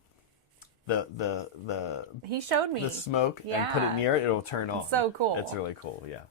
he showed me the smoke and put it near it, it'll turn on. It's so cool. It's really cool. Yeah,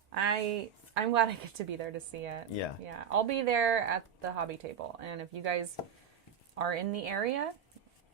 I'm glad I get to be there to see it. Yeah I'll be there at the hobby table, and if you guys are in the area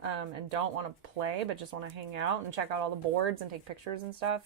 and don't want to play but just want to hang out and check out all the boards and take pictures and stuff,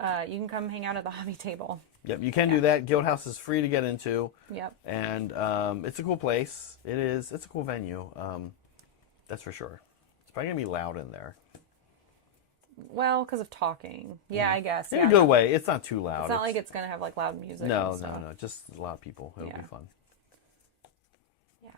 you can come hang out at the hobby table. Yep, you can do that. Guild House is free to get into. Yep. And it's a cool place. It's a cool venue. That's for sure. It's probably going to be loud in there. Well, because of talking. Yeah, I guess. In a good way. It's not too loud. It's not like it's going to have like loud music. No. Just a lot of people. It'll be fun. Yeah.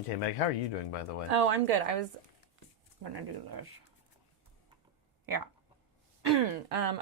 Okay, Meg, how are you doing, by the way? Oh, I'm good. I was going to do this. Yeah.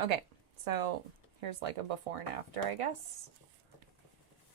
Okay. So here's like a before and after, I guess.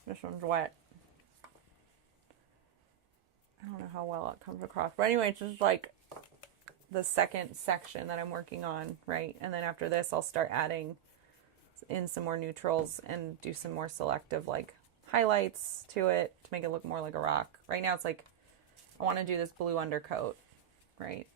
This one's wet. I don't know how well it comes across. But anyway, it's just like the second section that I'm working on, right? And then after this, I'll start adding in some more neutrals and do some more selective like highlights to it to make it look more like a rock. Right now it's like, I want to do this blue undercoat, right?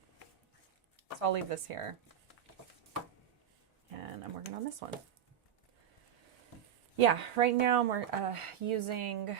So I'll leave this here. And I'm working on this one. Yeah, right now I'm using,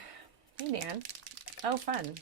hey Dan. Oh, fun.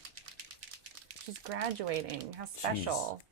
She's graduating. How special. Jeez.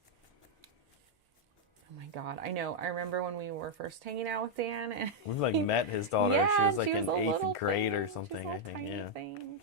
Oh my God, I know. I remember when we were first hanging out with Dan. And we like met his daughter. Yeah, she was like in a 8th grade thing. or something, I think. Yeah. Thing.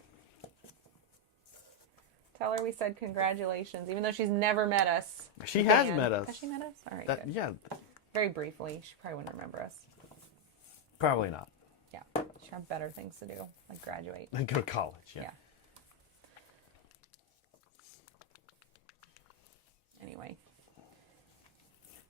Tell her we said congratulations, even though she's never met us. She has met us. Has she met us? All right, good. Yeah. Very briefly. She probably wouldn't remember us. Probably not. Yeah. She had better things to do, like graduate. And go to college, yeah. Anyway.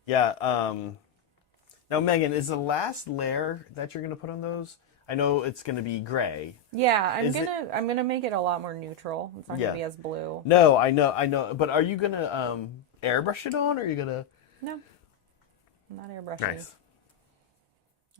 Yeah, now Megan, is the last layer that you're gonna put on those? I know it's gonna be gray. Yeah, I'm gonna make it a lot more neutral. It's not gonna be as blue. No, I know. But are you gonna airbrush it on, or are you gonna? No, I'm not airbrushing. Nice.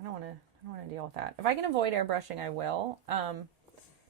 I don't want to deal with that. If I can avoid airbrushing, I will. Not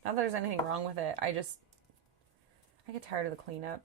that there's anything wrong with it. I get tired of the cleanup.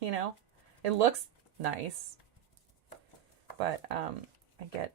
You know, it looks nice, but I get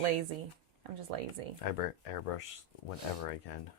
lazy. I'm just lazy. I airbrush whenever I can.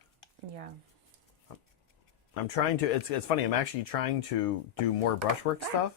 Yeah. I'm trying to. It's funny. I'm actually trying to do more brushwork stuff,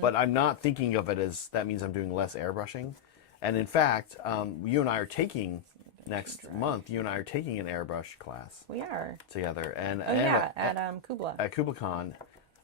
but I'm not thinking of it as that means I'm doing less airbrushing. And in fact, you and I are taking next month. You and I are taking an airbrush class. We are together. And at Kubla. At KublaCon.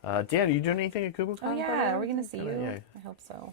Dan, are you doing anything at KublaCon? Oh yeah, are we gonna see you? Yeah. I hope so.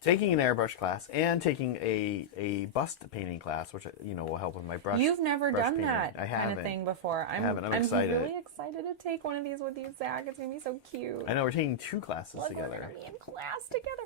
taking an airbrush class and taking a bust painting class, which will help with my brush. You've never brush done painting. that I kind of thing before. I'm excited. I'm really excited to take one of these with you, Zach. It's gonna be so cute. I know we're taking 2 classes Look, together. we're gonna be in class together.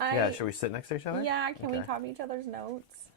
Yeah, should we sit next to each other? Yeah, can we Okay. copy each other's notes?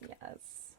Yes.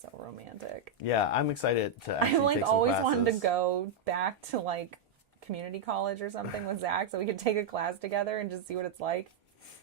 So romantic. Yeah, I'm excited to actually I take some always classes. wanted to go back to community college or something with Zach so we could take a class together and just see what it's like.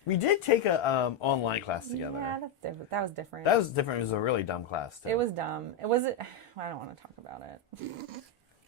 We did take a online class together. Yeah, that's different. That was different. That was different. It was a really dumb class, too. It was dumb. I don't want to talk about it.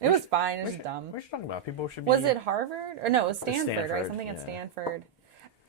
It was fine. It was dumb. We should talk about it. People should be... Was it Harvard? Or no, it was Stanford, right? Stanford, Something at yeah. Stanford.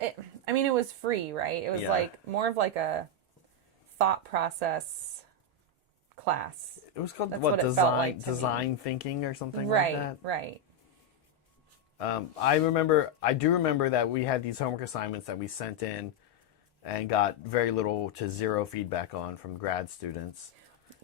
It was free, right? It was Yeah. more of a thought process class. It was called, That's what, what it felt design, like to me. design thinking or something Right, like that? right. I do remember that we had these homework assignments that we sent in and got very little to zero feedback on from grad students.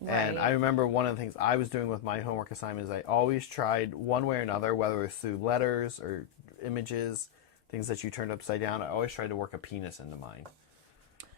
And Right. I remember one of the things I was doing with my homework assignments, I always tried one way or another, whether it was through letters or images, things that you turned upside down, I always tried to work a penis into mine.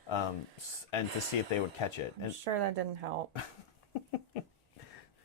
And to see if they would catch it. I'm And sure that didn't help.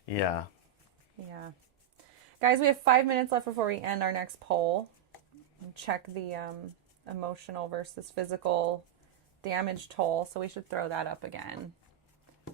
yeah. Yeah. Guys, we have 5 minutes left before we end our next poll. Check the emotional versus physical damage toll. So we should throw that up again. In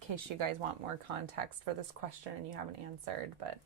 case you guys want more context for this question and you haven't answered. But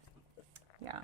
yeah.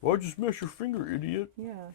Why'd you smash your finger, idiot? Yeah.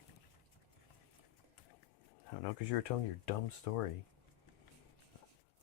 I don't know, because you were telling your dumb story.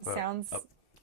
Sounds...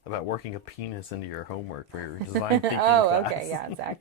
About working a penis into your homework for your design thinking Oh, class. okay, yeah, Zach.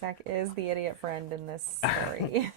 Zach is the idiot friend in this story.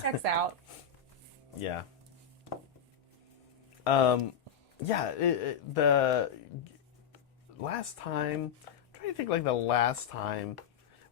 Checks out. Yeah. Yeah, the last time, I'm trying to think the last time,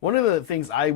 one of the things I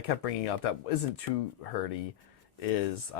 kept bringing up that isn't too hurty is,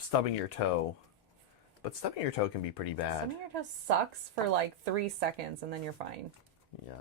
stubbing your toe. But stubbing your toe can be pretty bad. Stubbing your toe sucks for 3 seconds and then you're fine. Yeah.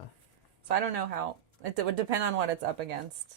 So I don't know how. It would depend on what it's up against.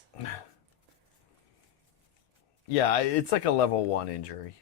Yeah, it's like a level 1 injury.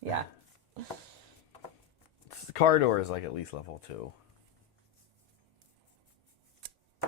Yeah. The car door is at least level 2.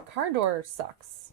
Car door sucks.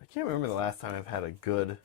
I can't remember the last time I've had a good,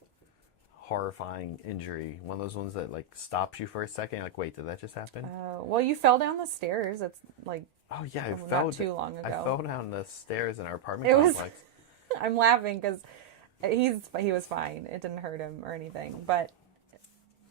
horrifying injury. One of those ones that stops you for a second. You're like, wait, did that just happen? Well, you fell down the stairs. It's Oh yeah, not too long ago. I fell down the stairs in our apartment It was- complex. I'm laughing because he was fine. It didn't hurt him or anything. But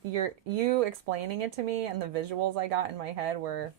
you explaining it to me and the visuals I got in my head were...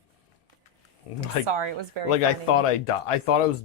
sorry, it was very funny. I thought I died. I thought I was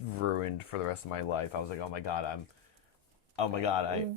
ruined for the rest of my life. I was like, oh my god,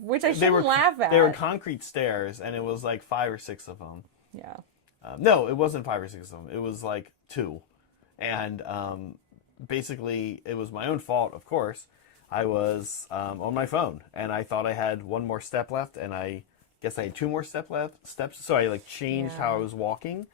Which I shouldn't laugh at. They were concrete stairs, and it was 5 or 6 of them. Yeah. No, it wasn't 5 or 6 of them. It was 2. And basically, it was my own fault, of course. I was on my phone, and I thought I had one more step left, and I guess I had 2 more steps. So I changed how I was walking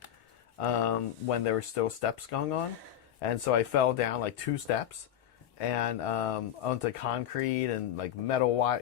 when there were still steps going on. And so I fell down 2 steps and onto concrete and metal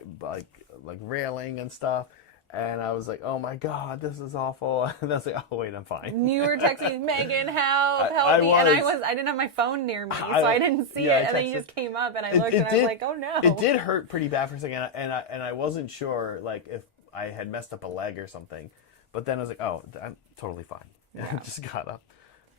railing and stuff. And I was like, oh my god, this is awful. And I was like, oh wait, I'm fine. You were texting Megan, help me. I And I didn't have my phone near me, so I didn't see it. And then you just came up and I looked and I was like, oh no. It did hurt pretty bad for a second, and I wasn't sure if I had messed up a leg or something. But then I was like, oh, I'm totally fine. Yeah. I just got up.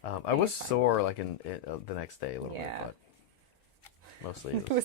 I was sore in the next day a little bit, but mostly it was...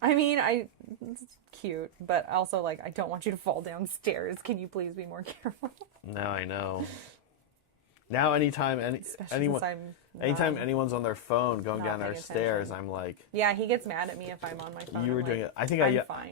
it's cute, but also I don't want you to fall downstairs. Can you please be more careful? Now I know. Now anytime anyone's on their phone going down their stairs, I'm like... Yeah, he gets mad at me if I'm on my phone. You were doing it. I'm fine.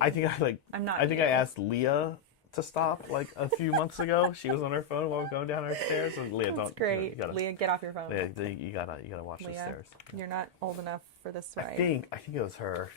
I'm not I asked Leah to stop a few months ago. She was on her phone while going down our stairs. And Leah, That's great. Leah, get off your phone. Leah, you gotta watch the stairs. You're not old enough for this ride. I think it was her.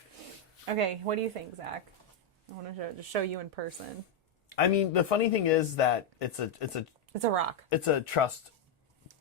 Okay, what do you think, Zach? I want to show you in person. The funny thing is that it's a rock. It's a trust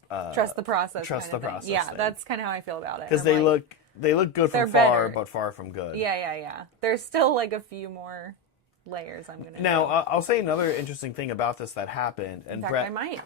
trust the process. Trust kind the of thing. process. Yeah, thing. that's kind of how I feel about it. Because And I'm they look good they're from far, better. but far from good. Yeah. There's still like a few more layers I'm gonna Now, do. I'll say another interesting thing about this that happened, and In fact, Brett, I might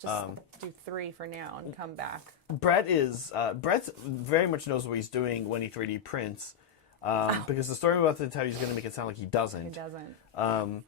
just do 3 for now and come back. Brett very much knows what he's doing when he 3D prints, because the story I'm about to tell you is going to make it sound like he doesn't. He doesn't.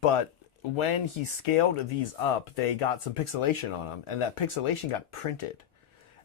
But when he scaled these up, they got some pixelation on them, and that pixelation got printed,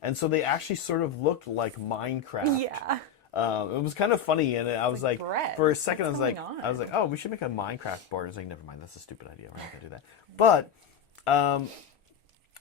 and so they actually sort of looked like Minecraft. Yeah. It was kind of funny, and I was like, Brett, for a second, what's going on? I was like, oh, we should make a Minecraft board. I was like, never mind, that's a stupid idea. We're not gonna do that. But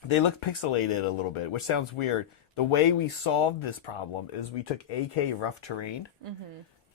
they look pixelated a little bit, which sounds weird. The way we solved this problem is we took AK rough terrain,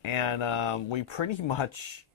and we pretty much,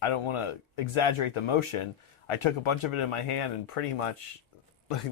I don't want to exaggerate the motion, I took a bunch of it in my hand and pretty much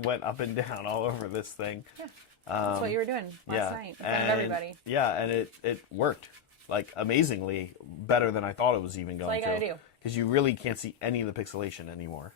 went up and down all over this thing. Yeah. That's what you were doing last night in front of everybody. Yeah, and it worked, like, amazingly better than I thought it was even going to. That's all you gotta do. Because you really can't see any of the pixelation anymore.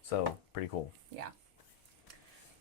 So, pretty cool. Yeah.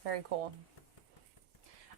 Very cool.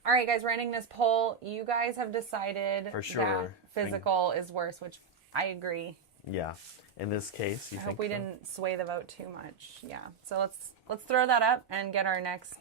All right, guys, running this poll. You guys have decided For sure. that physical is worse, which I agree. Yeah. In this case, you I think hope we so? didn't sway the vote too much. Yeah. So let's throw that up and get our next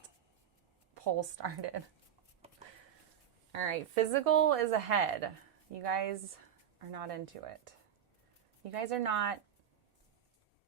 poll started. All right, physical is ahead. You guys are not into it. You guys are not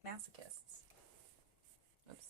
masochists. Oops.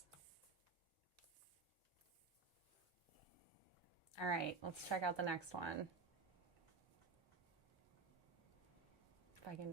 All right, let's check out the next one.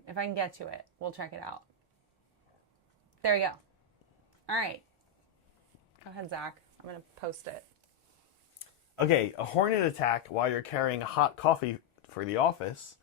If I can get to it, we'll check it out. There we go. All right. Go ahead, Zach. I'm going to post it. Okay, a hornet attack while you're carrying hot coffee for the office,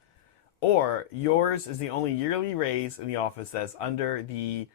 or yours is the only yearly raise in the office that's under the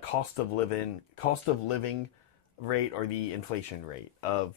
cost of living rate or the inflation rate of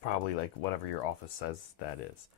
probably like whatever your office says that is.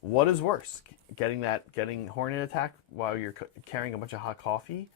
What is worse, getting hornet attack while you're carrying a bunch of hot coffee,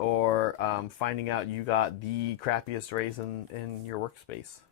or finding out you got the crappiest raise in your workspace?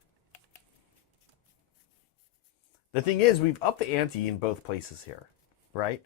The thing is, we've upped the ante in both places here, right?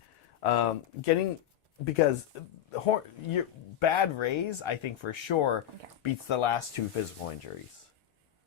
Because your bad raise, I think for sure, beats the last 2 physical injuries.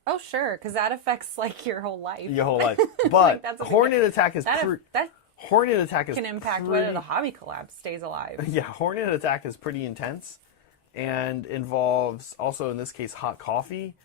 Oh, sure, because that affects like your whole life. Your whole life. But Like, hornet attack is that hornet attack is can impact whether the hobby collab stays alive. Yeah, hornet attack is pretty intense, and involves also in this case hot coffee.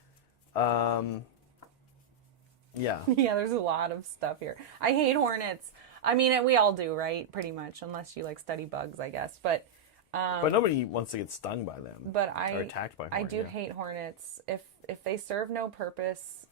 Yeah. Yeah, there's a lot of stuff here. I hate hornets. I mean, we all do, right? Pretty much, unless you like study bugs, I guess. But nobody wants to get stung by them. or attacked by hornets. I do hate hornets. If they serve no purpose,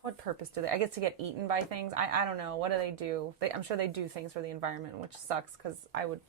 what purpose do they? I guess to get eaten by things. I don't know. What do they do? I'm sure they do things for the environment, which sucks because I would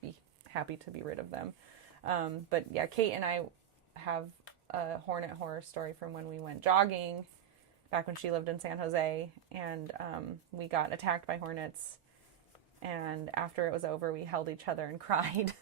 be happy to be rid of them. But yeah, Kate and I have a hornet horror story from when we went jogging back when she lived in San Jose, and we got attacked by hornets, and after it was over, we held each other and cried.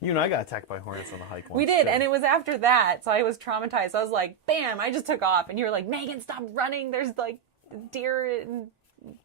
You and I got attacked by hornets on the hike once. We did, too. and it was after that, so I was traumatized. I was like, bam, I just took off, and you were like, Megan, stop running, there's like deer, and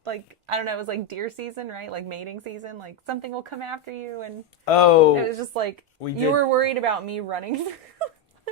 like, I don't know, it was like deer season, right? Like mating season, like something will come after you, and it was just like, you were worried about me running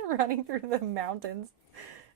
running through the mountains.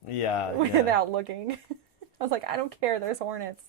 Yeah. Without looking. I was like, I don't care, there's hornets.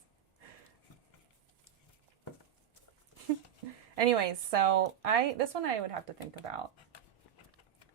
Anyways, so this one I would have to think about,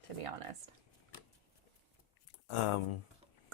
to be honest.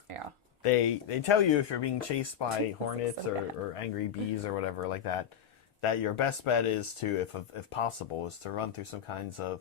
Yeah. They tell you if you're being chased by hornets so or angry bees or whatever like that your best bet is to, if possible, is to run through some kinds of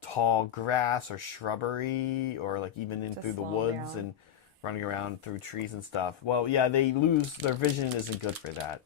tall grass or shrubbery, or like even in through the woods and running around through trees and stuff. Well, yeah, their vision isn't good for that.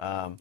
I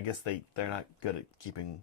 guess they're not good at keeping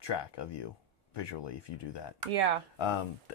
track of you visually if you do that. Yeah.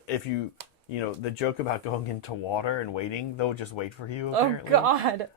If you the joke about going into water and waiting, they'll just wait for you, apparently. Oh, God.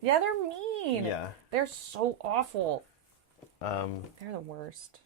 Yeah, they're mean. Yeah. They're so awful. They're the worst.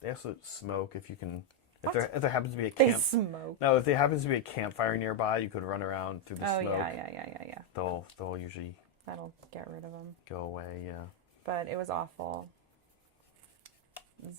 They also smoke if you can. If there happens to be a They camp. smoke. No, if there happens to be a campfire nearby, you could run around through the smoke. Oh yeah. They'll usually That'll get rid of them. go away. Yeah. But it was awful.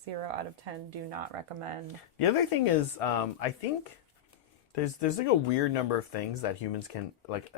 0 out of 10. Do not recommend. The other thing is, I think there's like a weird number of things that humans can like.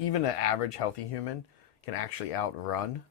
Even an average healthy human can actually outrun.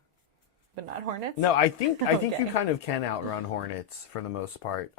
But not hornets? No, I think you Okay. kind of can outrun hornets for the most part.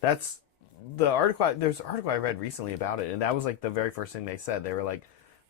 That's the article. There's an article I read recently about it, and that was like the very first thing they said. They were like,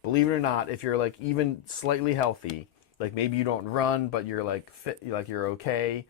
believe it or not, if you're like even slightly healthy, like maybe you don't run, but you're like fit, like you're okay.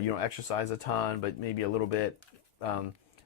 You don't exercise a ton, but maybe a little bit.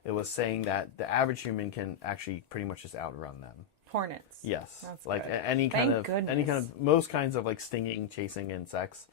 It was saying that the average human can actually pretty much just outrun them. Hornets. Yes, That's like good. any kind Thank goodness. of most kinds of like stinging, chasing insects,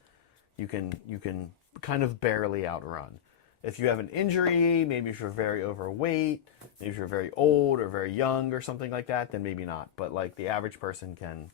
you can kind of barely outrun. If you have an injury, maybe if you're very overweight, maybe if you're very old or very young or something like that, then maybe not. But like the average person can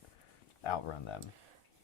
outrun them.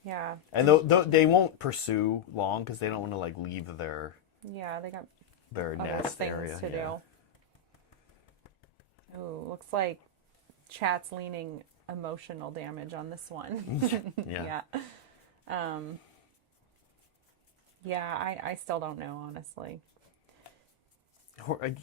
Yeah. And they won't pursue long because they don't want to like leave their They got their other nest things area. to do. Ooh, looks like chat's leaning emotional damage on this one. Yeah. I still don't know, honestly.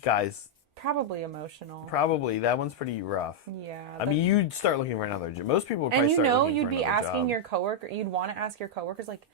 Guys, Probably emotional. probably that one's pretty rough. Yeah. I mean, you'd start looking for another job. Most people would probably and start looking you'd for be another asking job. your coworker, you'd want to ask your coworkers, like,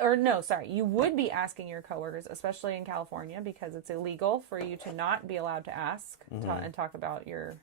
or no, sorry, you would be asking your coworkers, especially in California, because it's illegal for you to not be allowed to ask and talk about your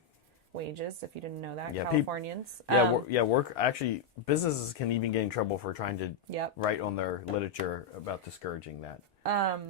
wages. If you didn't know that, Yeah, Californians. Work actually. Businesses can even get in trouble for trying to write on their literature about discouraging that.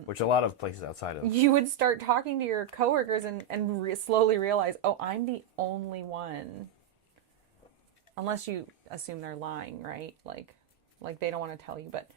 Which a lot of places outside of. You would start talking to your coworkers and slowly realize, oh, I'm the only one. Unless you assume they're lying, right? Like they don't want to tell you, but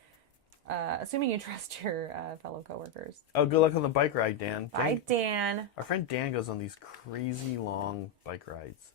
assuming you trust your fellow coworkers. Oh, good luck on the bike ride, Dan. Bye, Dan. Our friend Dan goes on these crazy long bike rides.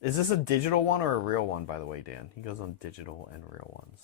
Is this a digital one or a real one, by the way, Dan? He goes on digital and real ones.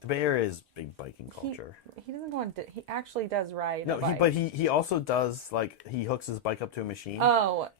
The Bay Area is big biking culture. He doesn't go on. He actually does ride. No, a bike. but he also does like he hooks his bike up to a machine.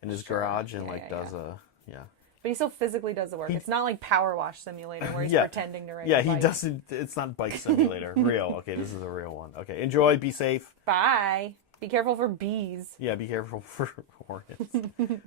In his garage and does a. But he still physically does the work. It's not like Power Wash Simulator where he's pretending to ride. Yeah, a bike. he doesn't. It's not Bike Simulator. Real. Okay, this is a real one. Okay, enjoy. Be safe. Bye. Be careful for bees. Yeah, be careful for hornets.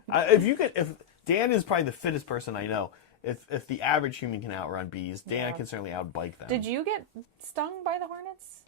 If Dan is probably the fittest person I know. If the average human can outrun bees, Dan can certainly outbike them. Did you get stung by the hornets?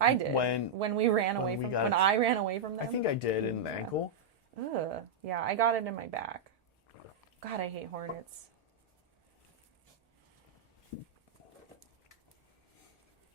I did. When we ran away from when I ran away from them. I think I did in the ankle. Ugh. Yeah, I got it in my back. God, I hate hornets.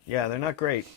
Yeah, they're not great.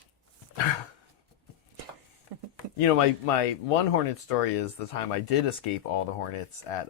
You know, my one hornet story is the time I did escape all the hornets at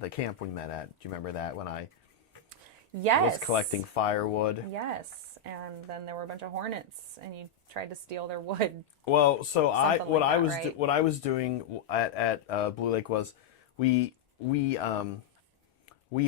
the camp we met at. Do you remember that when I was collecting firewood? Yes, and then there were a bunch of hornets, and you tried to steal their wood. Well, so what I was doing at Blue Lake was we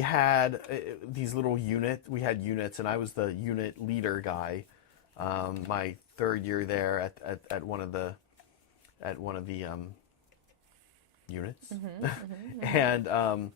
had these little units. We had units, and I was the unit leader guy. My third year there at one of the units. And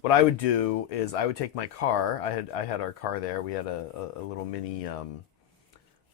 what I would do is I would take my car. I had our car there. We had a little mini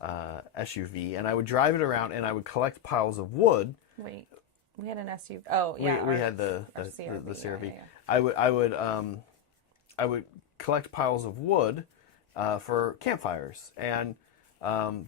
SUV, and I would drive it around, and I would collect piles of wood. Wait, we had an SUV. Oh, yeah, we had the CRV. Yeah. I would collect piles of wood for campfires, and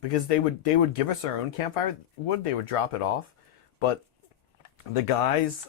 because they would give us their own campfire wood, they would drop it off, but the guys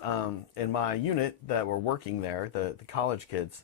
in my unit that were working there, the college kids,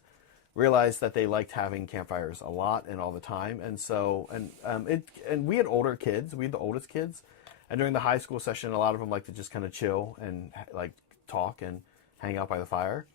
realized that they liked having campfires a lot and all the time, and so and we had older kids, we had the oldest kids, and during the high school session, a lot of them like to just kind of chill and like talk and hang out by the fire.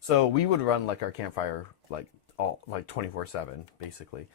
So we would run like our campfire like 24/7 basically,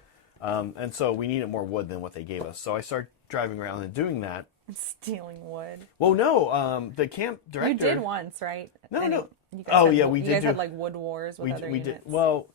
and so we needed more wood than what they gave us. So I started driving around and doing that. Stealing wood. Well, no, the camp director. You did once, right? No. You guys we you did. guys had like wood wars with other units. Well,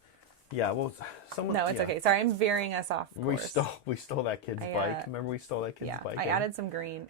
Yeah, well, someone. No, it's okay. Sorry, I'm veering us off course. We stole that kid's bike. Remember we stole that kid's bike? I added some green.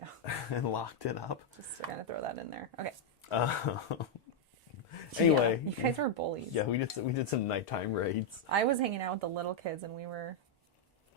And locked it up. Just gonna throw that in there. Okay. Anyway, you guys were bullies. Yeah, we did some nighttime raids. I was hanging out with the little kids, and we were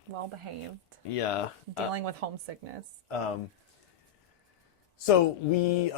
well behaved. Yeah. Dealing with homesickness. So we,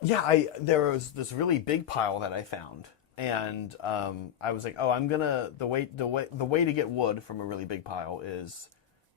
there was this really big pile that I found, and I was like, oh, the way to get wood from a really big pile is,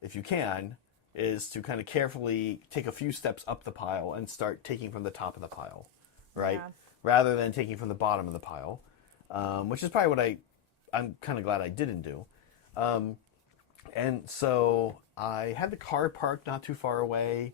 if you can, is to kind of carefully take a few steps up the pile and start taking from the top of the pile, right? Yeah. Rather than taking from the bottom of the pile, which is probably what I'm kind of glad I didn't do. And so I had the car parked not too far away,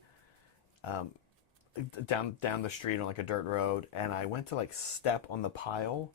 down the street on like a dirt road, and I went to like step on the pile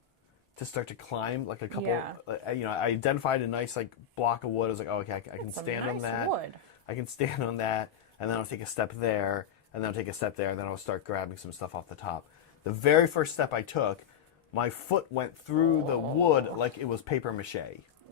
to start to climb like a couple. Yeah. I identified a nice like block of wood. I was like, oh, okay, I can stand on that. Wood. I can stand on that, and then I'll take a step there, and then I'll take a step there, and then I'll start grabbing some stuff off the top. The very first step I took, my foot went through the wood like it was paper mache.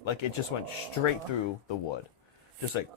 Like it just went straight through the wood. Just like,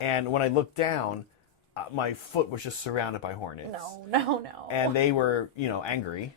and when I looked down, my foot was just surrounded by hornets. No. And they were, angry.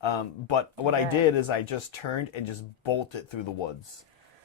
But what I did is I just turned and just bolted through the woods.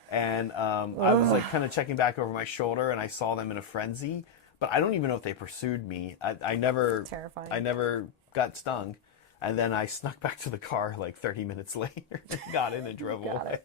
And I was like kind of checking back over my shoulder, and I saw them in a frenzy. But I don't even know if they pursued me. I never got stung. And then I snuck back to the car like 30 minutes later, got in and drove away.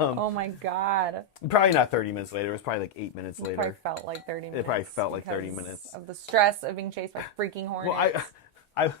Oh my God. Probably not 30 minutes later. It was probably like 8 minutes later. It probably felt like 30 minutes. It probably felt like 30 minutes. Of the stress of being chased by freaking hornets. Well,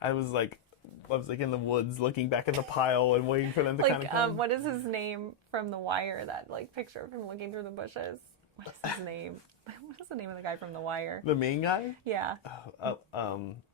I was like in the woods looking back at the pile and waiting for them to kind of come. What is his name from The Wire? That like picture of him looking through the bushes. What is his name? What is the name of the guy from The Wire? The main guy? Yeah.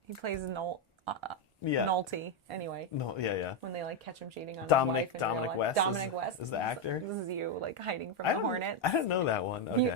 He plays Nolte. Anyway. No, yeah. When they like catch him cheating on Dominic his wife. Dominic West. Dominic West is the actor. This is you like hiding from the hornet. I didn't know that one. Okay.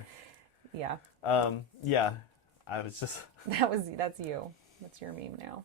Yeah. Yeah. I was just. That's you. That's your meme now.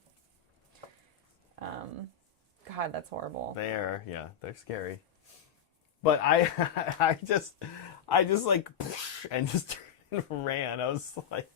God, that's horrible. They're scary. But I just like and just ran. I was like,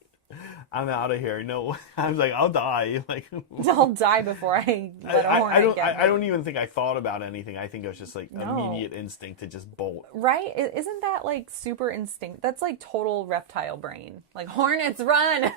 I'm out of here. No, I was like, I'll die. Like, I'll die before I let a hornet get me. I don't even think I thought about anything. I think it was just like immediate instinct to just bolt. Right? Isn't that like super instinct? That's like total reptile brain. Like hornets, run!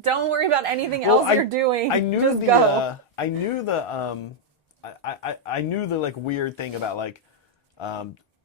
Don't worry about anything else you're doing. I knew just the. Go. I knew the like weird thing about like,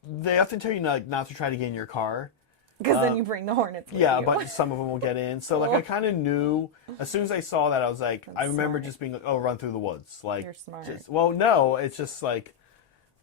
they often tell you not to try to get in your car. Because then you bring the hornets with you. but some of them will get in. So, like, I kind of knew, as soon as I saw that, I was like, I remember just being like, oh, run through the woods. Like, you're smart. No, it's just like,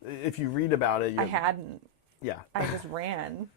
if you read about it. I hadn't. Yeah. I just ran.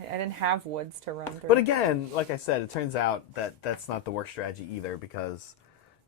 I didn't have woods to run through. But again, like I said, it turns out that that's not the worst strategy either, because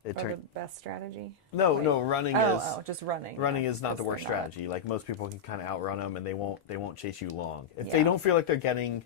the best strategy? No, running is... just running. Running is not the worst strategy. Like, most people can kind of outrun them, and they won't chase you long. If they don't feel like they're getting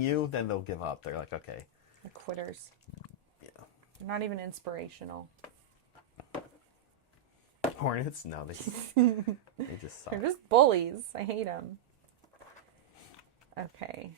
you, then they'll give up. They're like, okay. They're quitters. Yeah. They're not even inspirational. Hornets? No, they just suck. They're just bullies. I hate them. Okay.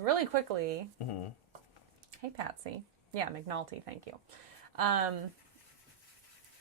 Really quickly. Mm-hmm. Hey, Patsy. Yeah, McNulty, thank you.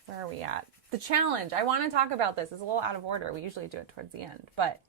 Where are we at? The challenge. I want to talk about this. It's a little out of order. We usually do it towards the end, but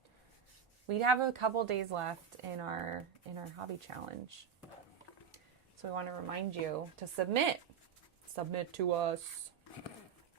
we have a couple days left in our hobby challenge. So we want to remind you to submit. Submit to us.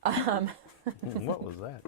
What was that?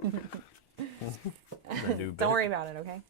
Don't worry about it, okay?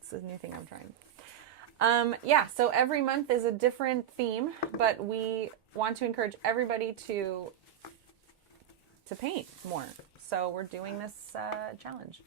It's a new thing I'm trying. So every month is a different theme, but we want to encourage everybody to paint more. So we're doing this challenge.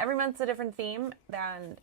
Every month's a different theme. Then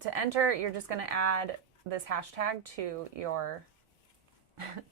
to enter, you're just going to add this hashtag to your...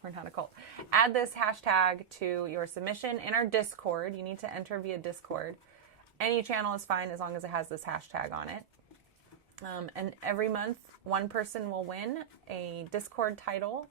We're not a cult. Add this hashtag to your submission in our Discord. You need to enter via Discord. Any channel is fine as long as it has this hashtag on it. And every month, one person will win a Discord title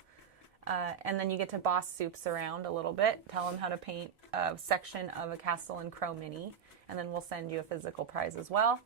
And then you get to boss Soups around a little bit, tell him how to paint a section of a Castle and Crow mini, and then we'll send you a physical prize as well.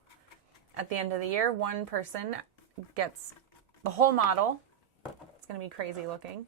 At the end of the year, one person gets the whole model. It's going to be crazy looking.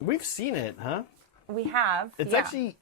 We've seen it, huh? We have. It's actually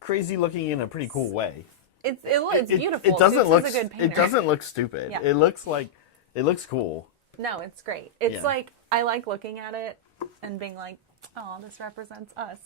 crazy looking in a pretty cool way. It's beautiful. It doesn't Soups look. is a good painter. It doesn't look stupid. Yeah. It looks cool. No, it's great. It's Yeah. like I like looking at it and being like, "Oh, this represents us."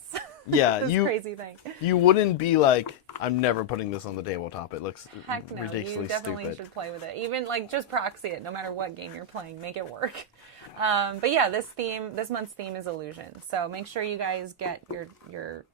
Yeah, this crazy thing. You wouldn't be like, I'm never putting this on the tabletop. It looks Heck no, ridiculously you definitely stupid. should play with it. Even like just proxy it, no matter what game you're playing, make it work. But yeah, this month's theme is illusion. So make sure you guys get your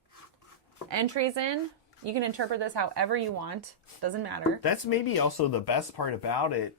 entries in. You can interpret this however you want. Doesn't matter. That's maybe also the best part about it.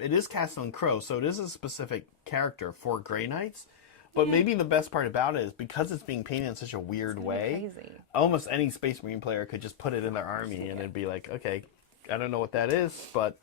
It is Castle and Crow, so it is a specific character for Grey Knights. But maybe the best part about it is because it's being painted in such a weird way, crazy. almost any Space Marine player could just put it in their army and it'd be like, okay, I don't know what that is, but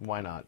why not?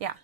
Yeah.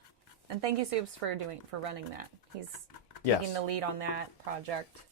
And thank you, Soups, for running that. He's Yes. taking the lead on that project.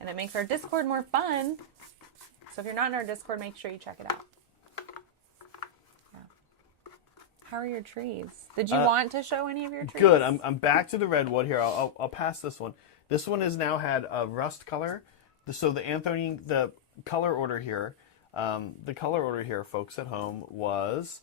And it makes our Discord more fun. So if you're not in our Discord, make sure you check it out. Yeah. How are your trees? Did you want to show any of your trees? Good. I'm back to the redwood here. I'll pass this one. This one has now had a rust color. So the color order here, folks at home, was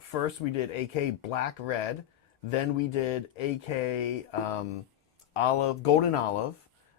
first we did AK black red, then we did AK golden olive,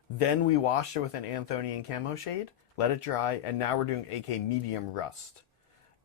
then we washed it with an Anthonian camo shade, let it dry, and now we're doing AK medium rust.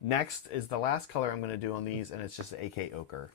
Next is the last color I'm going to do on these, and it's just AK ochre.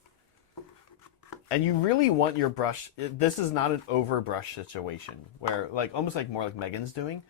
And you really want your brush, this is not an overbrush situation, where almost more like Megan's doing.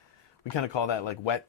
We kind of call that like wet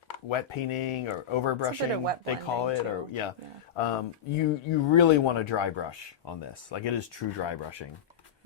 painting or overbrushing, wet they call it, blending, or too. yeah. You really want to dry brush on this. Like it is true dry brushing.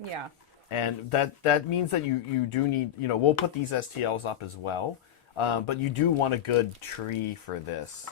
Yeah. And that means that you do need, we'll put these STLs up as well, but you do want a good tree for this.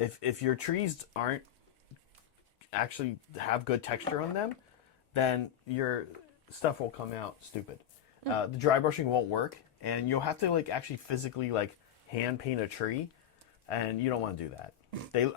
If your trees aren't actually have good texture on them, then your stuff will come out stupid. The dry brushing won't work, and you'll have to actually physically hand paint a tree, and you don't want to do that.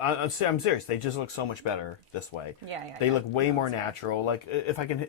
I'm serious. They just look so much better this way. Yeah. They look way more natural. If I can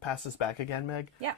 pass this back again, Meg. Yeah.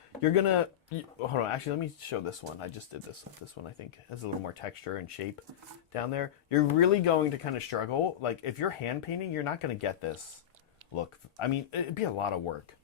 Hold on. Actually, let me show this one. I just did this. This one I think has a little more texture and shape down there. You're really going to kind of struggle. If you're hand painting, you're not going to get this look. I mean, it'd be a lot of work.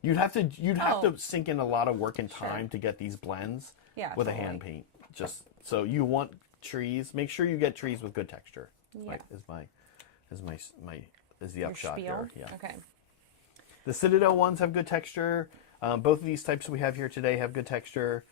You'd have to sink in a lot of work and time to get these blends with a hand paint. Just so you want trees. Make sure you get trees with good texture. Yeah. Is the upshot here. Yeah. Okay. The Citadel ones have good texture. Both of these types we have here today have good texture.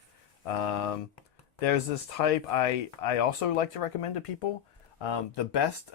There's this type I also like to recommend to people. The best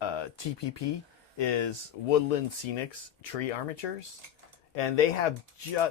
TPP is Woodland Scenics tree armatures, and they have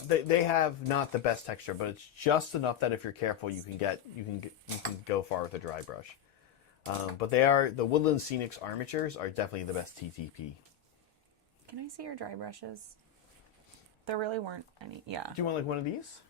they have not the best texture, but it's just enough that if you're careful, you can go far with a dry brush. But the Woodland Scenics armatures are definitely the best TTP. Can I see your dry brushes? There really weren't any. Yeah. Do you want one of these?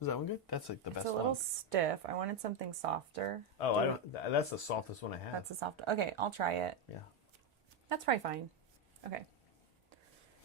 Is that one good? That's the best one. It's a little stiff. I wanted something softer. Oh, I don't. That's the softest one I have. That's a soft. Okay, I'll try it. Yeah. That's probably fine. Okay.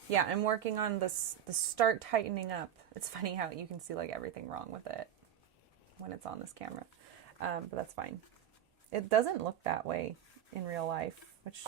Yeah, I'm working on the start tightening up. It's funny how you can see everything wrong with it when it's on this camera, but that's fine. It doesn't look that way in real life, which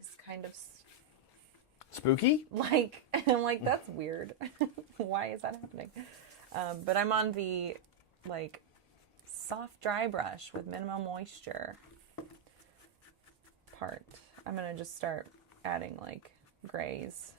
is kind of spooky. I'm like, that's weird. Why is that happening? But I'm on the soft dry brush with minimal moisture part. I'm gonna just start adding grays,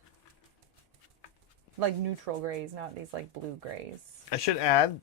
neutral grays, not these blue grays. I should add.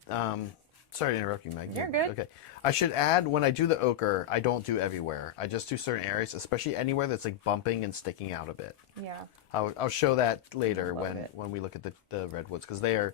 Sorry to interrupt you, Meg. You're good. Okay. I should add, when I do the ochre, I don't do everywhere. I just do certain areas, especially anywhere that's bumping and sticking out a bit. Yeah. I'll show that later Love it. when we look at the redwoods, because they're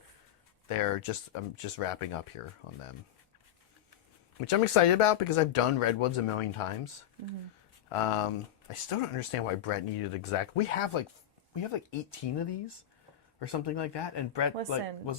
just, I'm just wrapping up here on them, which I'm excited about because I've done redwoods a million times. I still don't understand why Brett needed exact. We have like 18 of these, or something like that. And Brett was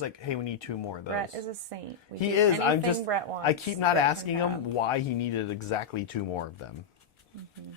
like, "Hey, we need 2 more of those." Brett is a saint. He is. I'm just. Brett wants, I keep not Brett asking him why he needed exactly 2 more of them. Mm-hmm.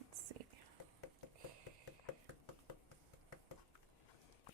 Let's see.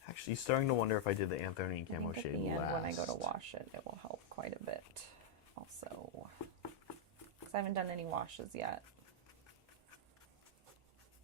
Actually, starting to wonder if I did the Anthony camo At shade the end, last. when I go to wash it, it will help quite a bit. Also, because I haven't done any washes yet.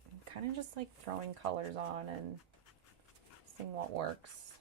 I'm kind of just like throwing colors on and seeing what works.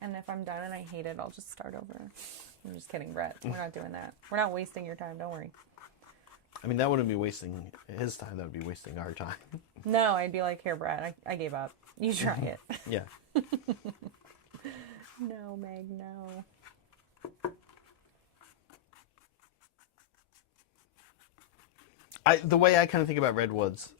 And if I'm done and I hate it, I'll just start over. I'm just kidding, Brett. We're not doing that. We're not wasting your time. Don't worry. I mean, that wouldn't be wasting his time. That would be wasting our time. No, I'd be like, here, Brett, I gave up. You try it. Yeah. No, Meg, no. The way I kind of think about redwoods,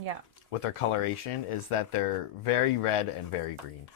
Yeah. with their coloration, is that they're very red and very green.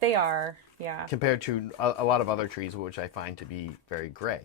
They are, yeah. Compared to a lot of other trees, which I find to be very gray.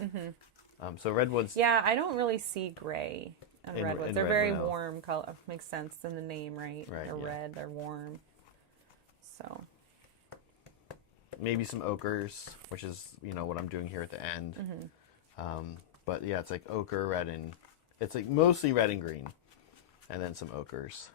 Mm-hmm. So redwoods. Yeah, I don't really see gray on redwoods. in They're red very now. warm color. Makes sense in the name, right? Right, They're yeah. red. They're warm. So. Maybe some ochres, which is what I'm doing here at the end. Mm-hmm. But yeah, it's like ochre, red, and it's like mostly red and green, and then some ochres.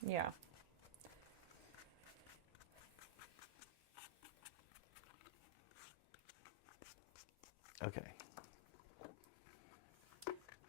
Yeah. Okay.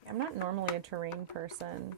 I'm not normally a terrain person.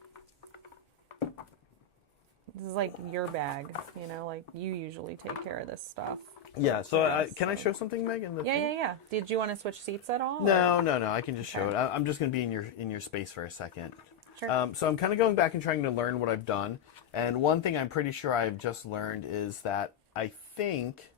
This is like your bag, like you usually take care of this stuff. Yeah. So can I show something, Meg? Yeah. Did you want to switch seats at all? No. I can just show it. I'm just going to be in your space for a second. Sure. So I'm kind of going back and trying to learn what I've done. And one thing I'm pretty sure I've just learned is that I think.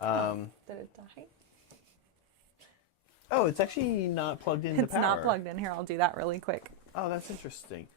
Did it die? Oh, it's actually not plugged into It's power. not plugged in. Here, I'll do that really quick. Oh, that's interesting.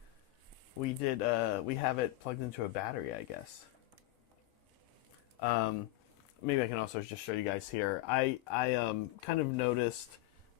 We have it plugged into a battery, I guess. Maybe I can also just show you guys here. I kind of noticed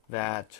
that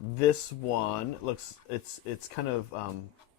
this one looks, it's kind of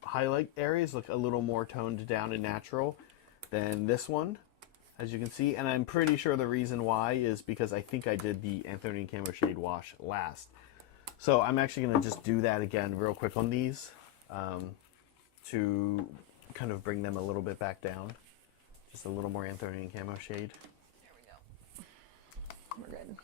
highlight areas look a little more toned down and natural than this one, as you can see. And I'm pretty sure the reason why is because I think I did the Anthony Camo Shade wash last. So I'm actually going to just do that again real quick on these to kind of bring them a little bit back down. Just a little more Anthony Camo Shade. There we go. We're good.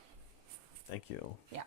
Thank you. Yeah.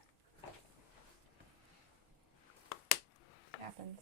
Happens.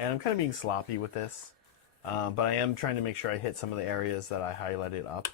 And I'm kind of being sloppy with this, but I am trying to make sure I hit some of the areas that I highlighted up,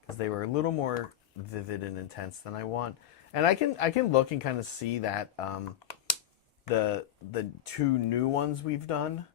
because they were a little more vivid and intense than I want. And I can look and kind of see that the 2 new ones we've done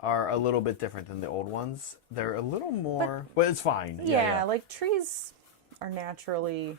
are a little bit different than the old ones. They're a little more, but it's fine. Yeah, like trees are naturally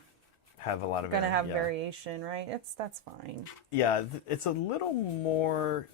have a lot of gonna have variation, right? That's fine. Yeah, it's a little more.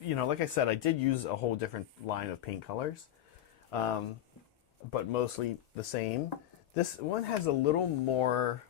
Like I said, I did use a whole different line of paint colors, but mostly the same. This one has a little more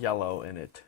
yellow in it.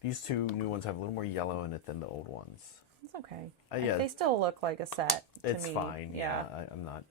These 2 new ones have a little more yellow in it than the old ones. It's okay. Yeah. They still look like a set to It's me. fine. Yeah, I'm not.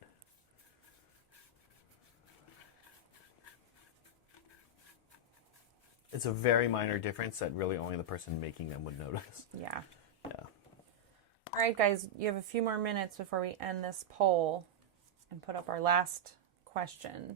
It's a very minor difference that really only the person making them would notice. Yeah. Yeah. All right, guys, you have a few more minutes before we end this poll and put up our last question.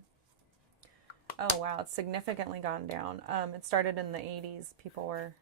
Oh, wow, it's significantly gone down. It started in the 80s. People were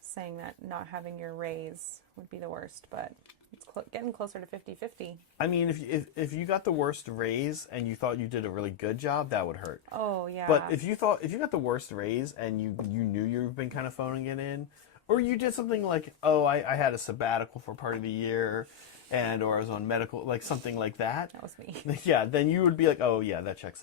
saying that not having your rays would be the worst, but it's getting closer to 50-50. I mean, if you got the worst raise and you thought you did a really good job, that would hurt. Oh, yeah. But if you got the worst raise and you knew you've been kind of phoning it in, or you did something like, I had a sabbatical for part of the year, or I was on medical, like something like that. That was me. Yeah, then you would be like, oh yeah, that checks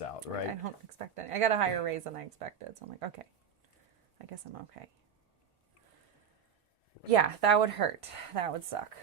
out, right? I don't expect any. I got a higher raise than I expected, so I'm like, okay, I guess I'm okay. Yeah, that would hurt. That would suck.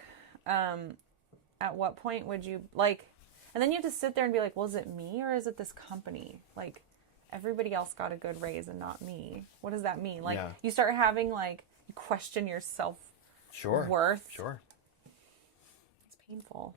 At what point would you, like, and then you have to sit there and be like, well, is it me or is it this company? Like, everybody else got a good raise and not me. What does that mean? Like, you start having, like, you question your self-worth. Sure. It's painful.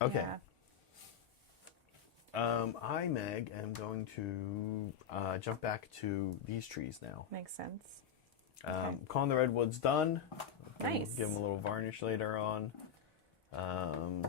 Okay. Yeah. I, Meg, am going to jump back to these trees now. Makes sense. Calling the redwoods done. Nice. Give them a little varnish later on. And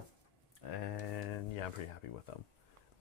yeah, I'm pretty happy with them.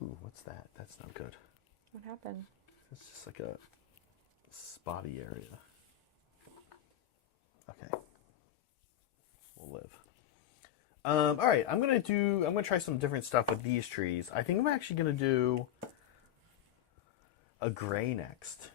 Ooh, what's that? That's not good. What happened? It's just like a spotty area. Okay. We'll live. All right, I'm gonna try some different stuff with these trees. I think I'm actually gonna do a gray next.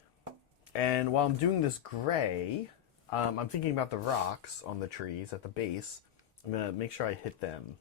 And while I'm doing this gray, I'm thinking about the rocks on the trees at the base. I'm gonna make sure I hit them.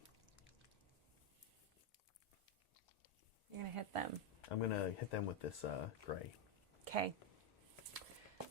You're gonna hit them. I'm gonna hit them with this gray. Okay.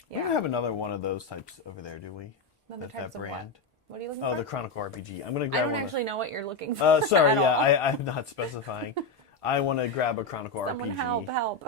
We don't have another one of those types over there, do we? Another that types of brand. What are you looking Oh, for? the Chronicle RPG. I'm gonna grab I don't one. actually know what you're looking for. Sorry, yeah, all. I'm not specifying. I want to grab a Chronicle Someone RPG help.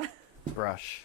brush.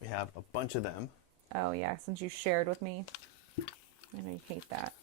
We have a bunch of them. Oh, yeah, since you shared with me. I know you hate that.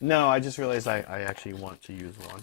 No, I just realized I actually want to use one.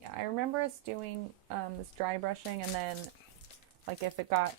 Yeah, I remember us doing this dry brushing, and then, like, if it got,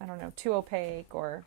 I don't know, too opaque or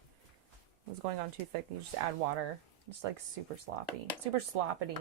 was going on too thick, you just add water. Just, like, super sloppy. Super sloppity.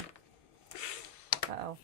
Uh-oh.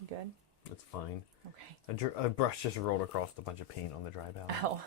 You good? That's fine. Okay. A brush just rolled across a bunch of paint on the dry palette. Oh,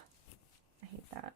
I hate that.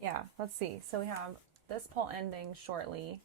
Yeah, let's see. So we have this poll ending shortly,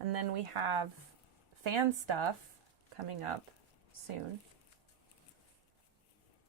and then we have fan stuff coming up soon.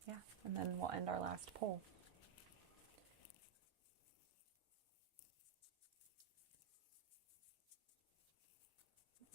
Yeah, and then we'll end our last poll.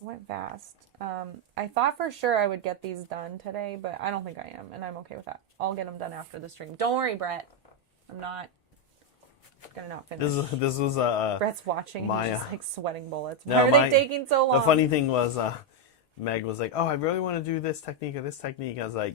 Went fast. I thought for sure I would get these done today, but I don't think I am, and I'm okay with that. I'll get them done after the stream. Don't worry, Brett. I'm not gonna not finish. This was Brett's watching. my, He's just like sweating bullets. No, Why are they taking so long? The funny thing was, Meg was like, "Oh, I really want to do this technique or this technique." I was like,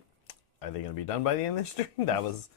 "Are they gonna be done by the end of the stream?" That was.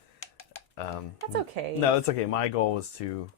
That's okay. No, it's okay. My goal was to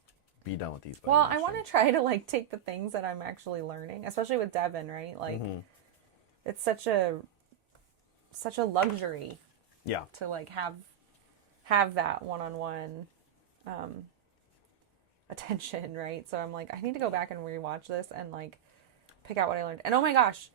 be done with these. Well, I want to try to like take the things that I'm actually learning, especially with Devin, right? Like, it's such a luxury. Yeah. To like have that one-on-one attention, right? So I'm like, I need to go back and rewatch this and like pick out what I learned. And oh my gosh,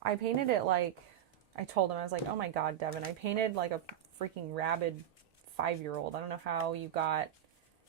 I painted it like I told him. I was like, oh my god, Devin, I painted like a freaking rabid 5-year-old. I don't know how you got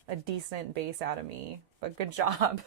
a decent base out of me, but good job.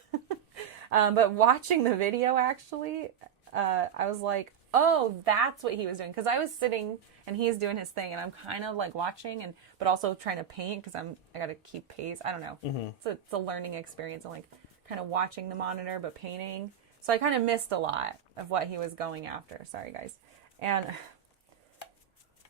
But watching the video, actually, I was like, oh, that's what he was doing. Because I was sitting and he's doing his thing, and I'm kind of like watching, but also trying to paint because I got to keep pace. I don't know. So it's a learning experience. I'm like kind of watching the monitor, but painting. So I kind of missed a lot of what he was going after. Sorry, guys. And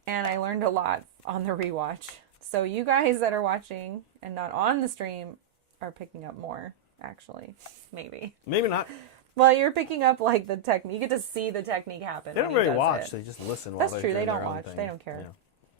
I learned a lot on the rewatch. So you guys that are watching and not on the stream are picking up more, actually. Maybe. Maybe not. Well, you're picking up like the technique. You get to see the technique happen. They don't really watch. They just listen while That's they're true. doing They don't their own watch. thing. They don't care. Yeah.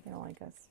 They don't like us.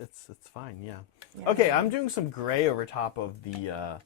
It's fine. Yeah. Okay, I'm doing some gray over top of the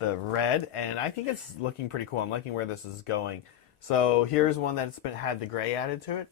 red, and I think it's looking pretty cool. I'm liking where this is going. So here's one that's had the gray added to it,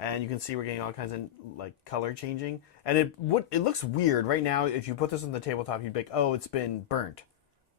and you can see we're getting all kinds of like color changing. And it looks weird right now. If you put this on the tabletop, you'd be like, oh, it's been burnt,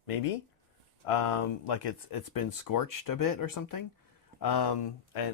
maybe, like it's been scorched a bit or something, and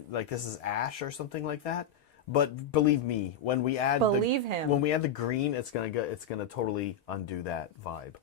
like this is ash or something like that. But believe me, when we add the green, it's gonna totally undo that vibe.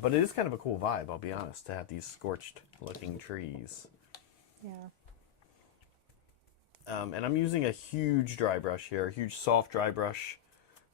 But it is kind of a cool vibe, I'll be honest, to have these scorched looking trees. Yeah. And I'm using a huge dry brush here, a huge soft dry brush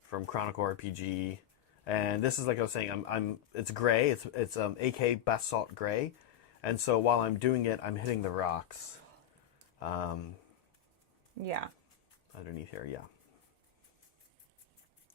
from Chronicle RPG. And this is, like I was saying, it's gray. It's AK Basalt gray. And so while I'm doing it, I'm hitting the rocks. Yeah. Underneath here, yeah.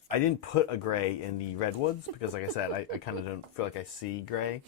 I didn't put a gray in the redwoods because, like I said, I kind of don't feel like I see gray.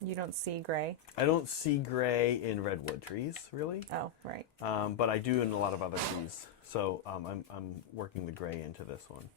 You don't see gray? I don't see gray in redwood trees, really. Oh, right. But I do in a lot of other trees. So I'm working the gray into this one.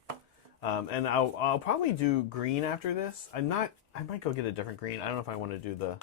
And I'll probably do green after this. I might go get a different green. I don't know if I want to do the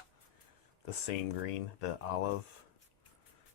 same green, the olive.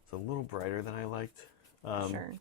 It's a little brighter than I liked. Sure.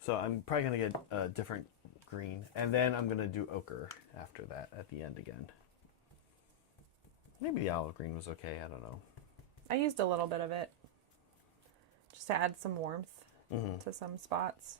So I'm probably going to get a different green. And then I'm going to do ochre after that at the end again. Maybe the olive green was okay. I don't know. I used a little bit of it just to add some warmth to some spots.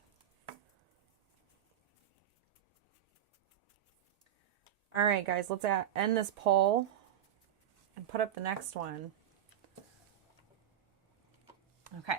All right, guys, let's end this poll and put up the next one. Okay.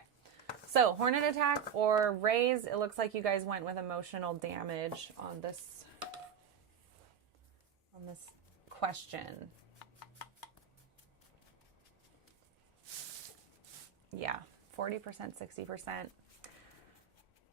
So, hornet attack or raise? It looks like you guys went with emotional damage on this question. Yeah, 40%, 60%.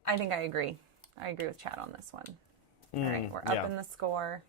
I think I agree. I agree with Chad on this one. All right, we're up in the score.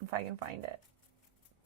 If I can find it.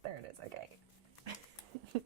There it is, okay.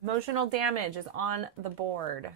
Emotional damage is on the board.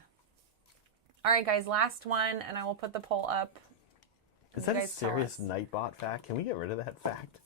All right, guys, last one, and I will put the poll up. Is that a serious Nightbot fact? Can we get rid of that fact?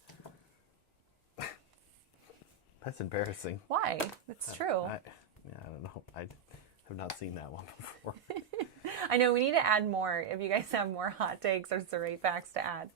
That's embarrassing. Why? It's true. I don't know. I have not seen that one before. I know, we need to add more. If you guys have more hot takes or survey facts to add,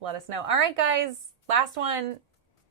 let us know. All right, guys, last one.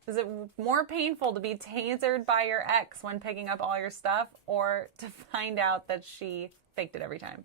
Is it more painful to be tasered by your ex when picking up all your stuff or to find out that she faked it every time?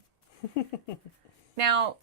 Now,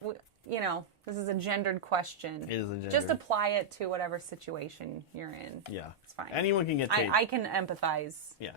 you know, this is a gendered question. It is a gendered. Just apply it to whatever situation you're in. Yeah. It's fine. Anyone can get tased. I can empathize. Yeah.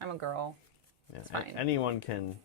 I'm a girl. Yeah. It's fine. Anyone can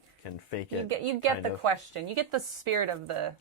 fake it. You get the question. You get the spirit of the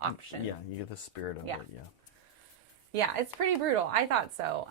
option. Yeah, you get the spirit of it, yeah. Yeah, it's pretty brutal. I thought so.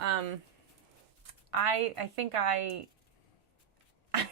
I think I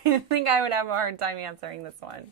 would have a hard time answering this one.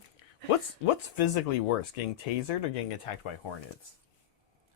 What's physically worse, getting tasered or getting attacked by hornets?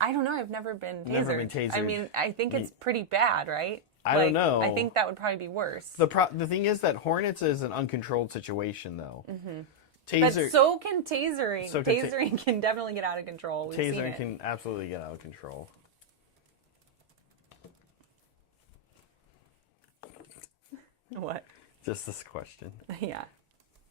I don't know. I've never been tasered. Never been tasered. I mean, I think it's pretty bad, right? I don't know. I think that would probably be worse. The thing is that hornets is an uncontrolled situation, though. Mm-hmm. But so can tasering. Tasering can definitely get out of control. Tasering can absolutely get out of control. What? Just this question. Yeah.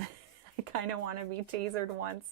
I kind of want to be tasered once.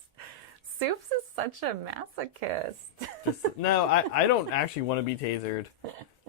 Soups is such a masochist. No, I don't actually want to be tasered.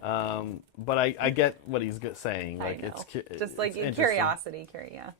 But I get what he's saying. Like I know. it's just like it's curiosity. Yeah.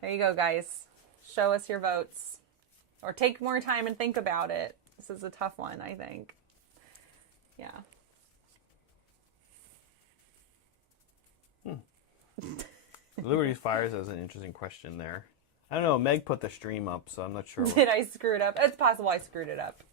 There you go, guys. Show us your votes, or take more time and think about it. This is a tough one, I think. Yeah. Liberty's Fires has an interesting question there. I don't know. Meg put the stream up, so I'm not sure. Did I screw it up? It's possible I screwed it up.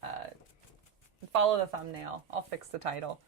Follow the thumbnail. I'll fix the title.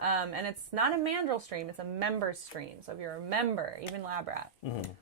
And it's not a mandrel stream. It's a member stream. So if you're a member, even Lab Rat,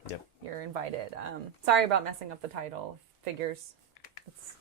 yep, you're invited. Sorry about messing up the title. Figures. It's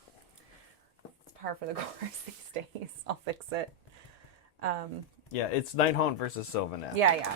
par for the course these days. I'll fix it. Yeah, it's Nighthaunt versus Sylvanet. Yeah.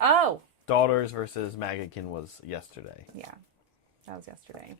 Oh! Daughters versus Magakin was yesterday. Yeah, that was yesterday.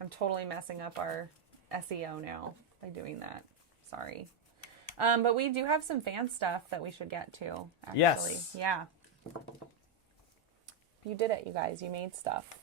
I'm totally messing up our SEO now by doing that. Sorry. But we do have some fan stuff that we should get to, actually. Yes. Yeah. You did it, you guys. You made stuff.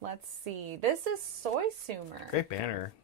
Let's see. This is Soy Sumer. Great banner.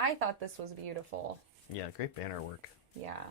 I thought this was beautiful. Yeah, great banner work. Yeah.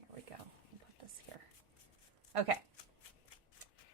Here we go. I'll put this here. Okay.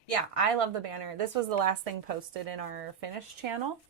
Yeah, I love the banner. This was the last thing posted in our Finish channel.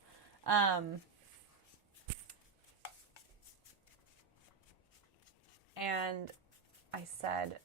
and I said,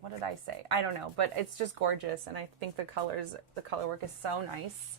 what did I say? I don't know, but it's just gorgeous, and I think the color work is so nice.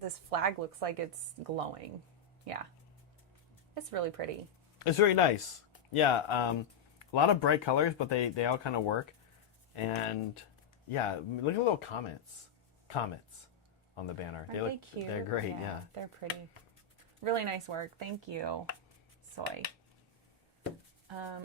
This flag looks like it's glowing. Yeah. It's really pretty. It's very nice. Yeah, a lot of bright colors, but they all kind of work. And yeah, look at the little comets on the banner. Aren't they cute? They're great, yeah. They're pretty. Really nice work. Thank you, Soy.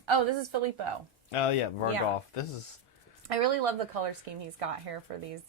Oh, this is Filippo. Oh yeah, Vargolf. This is... I really love the color scheme he's got here for these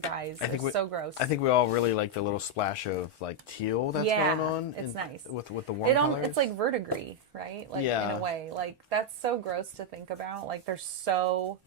guys. They're so gross. I think we all really like the little splash of like teal that's going on. It's nice. With the warm colors. It's like verdigris, right? Like in a way. Like that's so gross to think about. Like they're so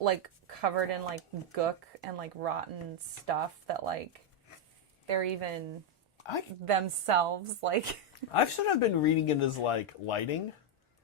like covered in like gook and like rotten stuff that like they're even themselves like I've sort of been reading it as like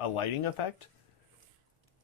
a lighting effect.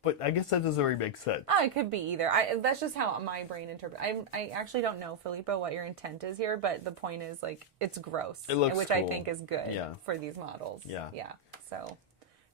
But I guess that doesn't really make sense. Oh, it could be either. That's just how my brain interprets. I actually don't know, Filippo, what your intent is here, but the point is, like, it's gross. It looks which cool. I think is good for these models. Yeah. Yeah. So,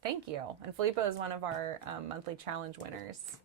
thank you. And Filippo is one of our monthly challenge winners.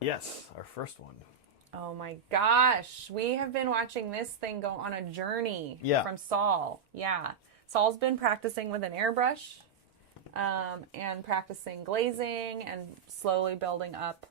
Yes, our first one. Oh my gosh. We have been watching this thing go on a journey from Saul. Yeah. Saul's been practicing with an airbrush. And practicing glazing and slowly building up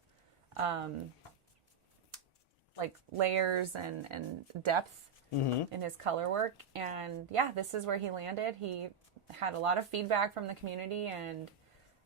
like layers and depth in his color work. And yeah, this is where he landed. He had a lot of feedback from the community, and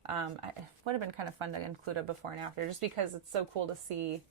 it would have been kind of fun to include a before and after, just because it's so cool to see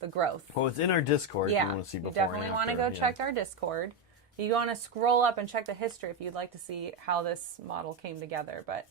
the growth. Well, it's in our Discord if you want to see before and after. You definitely want to go check our Discord. You want to scroll up and check the history if you'd like to see how this model came together. But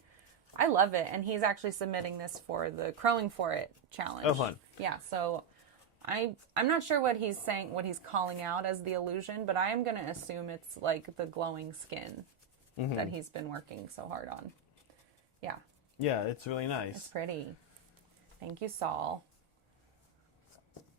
I love it, and he's actually submitting this for the Crowing for It challenge. Oh, fun. Yeah, so I'm not sure what he's saying, what he's calling out as the illusion, but I am going to assume it's like the glowing skin that he's been working so hard on. Yeah. Yeah, it's really nice. It's pretty. Thank you, Saul.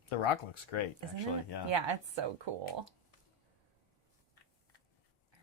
The rock looks great, Isn't actually. it? Yeah. Yeah, it's so cool.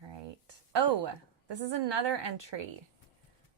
All right. Oh, this is another entry.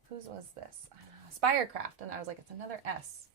Whose was this? Spirecraft. And I was like, it's another S.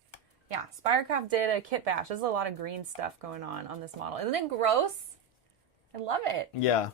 Yeah, Spirecraft did a kit bash. There's a lot of green stuff going on this model. Isn't it gross? I love it. Yeah.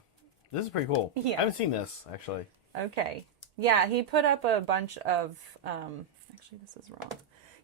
This is pretty cool. Yeah. I haven't seen this, actually. Okay. Yeah, he put up a bunch of... actually, this is wrong.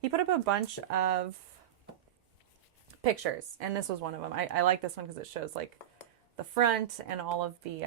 He put up a bunch of pictures, and this was one of them. I like this one because it shows, like, the front and all of the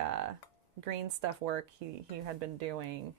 green stuff work he had been doing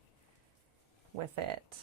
with it.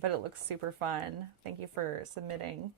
But it looks super fun. Thank you for submitting.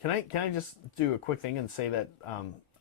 Can I just do a quick thing and say that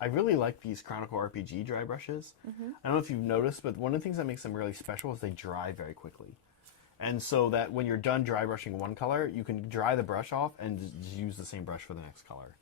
I really like these Chronicle RPG dry brushes. I don't know if you've noticed, but one of the things that makes them really special is they dry very quickly. And so that when you're done dry brushing one color, you can dry the brush off and just use the same brush for the next color,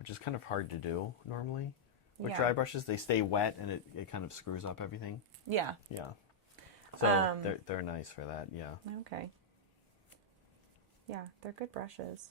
which is kind of hard to do normally. With dry brushes, they stay wet and it kind of screws up everything. Yeah. Yeah. So they're nice for that, yeah. Okay. Yeah, they're good brushes.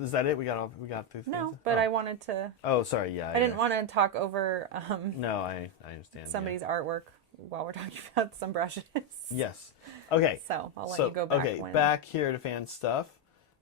Is that it? We got through. No, but I wanted to. Oh, sorry. Yeah. I didn't want to talk over. No, I understand. Somebody's artwork while we're talking about some brushes. Yes. Okay. So I'll let you go back. Okay, back here to fan stuff.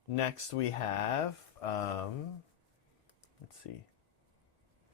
Next we have. Let's see.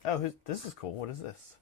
Oh, this is cool. What is this?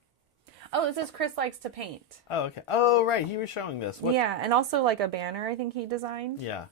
Oh, this is Chris Likes to Paint. Oh, okay. Oh, right. He was showing this. Yeah, and also like a banner I think he designed. Yeah.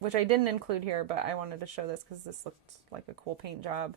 Which I didn't include here, but I wanted to show this because this looked like a cool paint job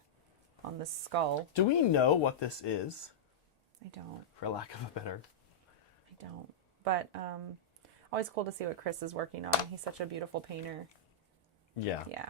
on the skull. Do we know what this is? I don't. For lack of a better. I don't. But always cool to see what Chris is working on. He's such a beautiful painter. Yeah. Yeah.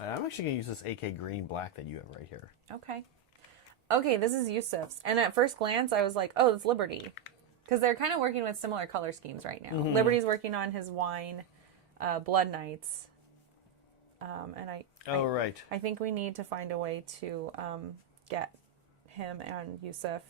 I'm actually going to use this AK green black that you have right here. Okay. Okay, this is Yusuf's. And at first glance, I was like, oh, it's Liberty. Because they're kind of working with similar color schemes right now. Liberty's working on his wine Blood Knights. And right. I think we need to find a way to get him and Yusuf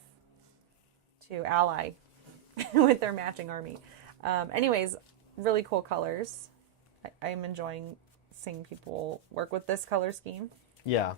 to ally with their matching army. Anyways, really cool colors. I'm enjoying seeing people work with this color scheme. Yeah.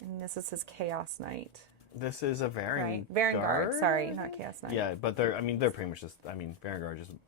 And this is his Chaos Knight. This is a Right? Varangard. Varangard. Sorry, not Chaos Knight. Yeah, but they're pretty much just, Varangard is just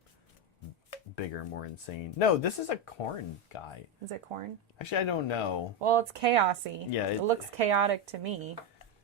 bigger, more insane. No, this is a Corn guy. Is it Corn? Actually, I don't know. Well, it's chaosy. Yeah, it looks chaotic to me,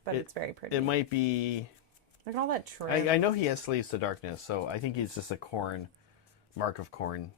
but it's very pretty. It might be... Look at all that trim. I know he has Slaves to Darkness, so I think he's just a Corn, Mark of Corn.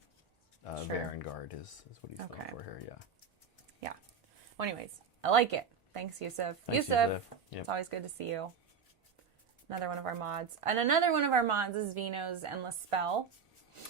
Sure. Varangard is what he's going for here, yeah. Yeah. Well, anyways, I like it. Thanks, Yusuf. Thanks, Yusuf. Yusuf. Yep. It's always good to see you. Another one of our mods. And another one of our mods is Vino's Endless Spell.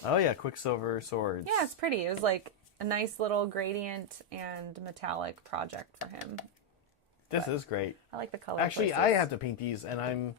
Oh, yeah, Quicksilver Swords. Yeah, it's pretty. It was like a nice little gradient and metallic project for him. This is great. I like the color. Actually, choices. I have to paint these, and I'm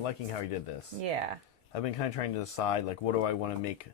liking how he did this. Yeah. I've been kind of trying to decide, like, what do I want to make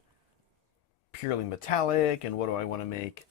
purely metallic, and what do I want to make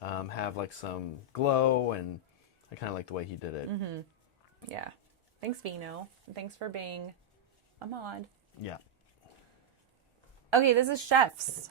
have, like, some glow, and I kind of like the way he did it. Mm-hmm. Yeah. Thanks, Vino. And thanks for being a mod. Yeah. Okay, this is Chef's.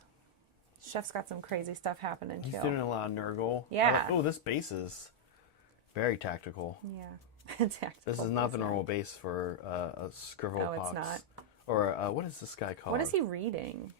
Chef's got some crazy stuff happening, too. He's doing a lot of Nurgle. Yeah. Oh, this base is very tactical. Yeah. This is not the normal base for a Scrivel Oh, Pox. it's not. Or what is this guy called? What is he reading?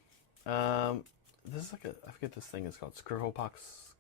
This is like I forget this thing is called. Scrivel Pox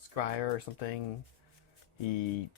Scryer or something. He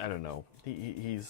I don't know. He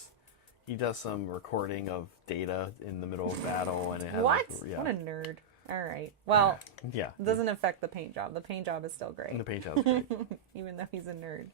does some recording of data in the middle of battle, and it has What? Like, yeah. What a nerd. All right. Well, yeah. it doesn't affect the paint job. The paint job is still great. The paint job's great. Even though he's a nerd.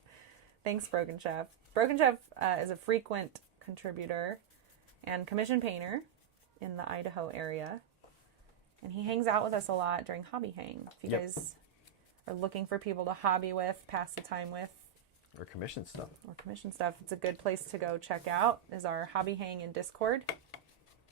Thanks, Broken Chef. Broken Chef is a frequent contributor and commission painter in the Idaho area. And he hangs out with us a lot during Hobby Hang. If you guys are looking for people to hobby with, pass the time with, Or commission stuff. it's a good place to go check out is our Hobby Hang in Discord.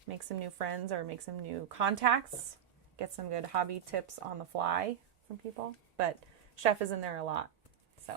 Make some new friends or make some new contacts. Get some good hobby tips on the fly from people. But Chef is in there a lot. So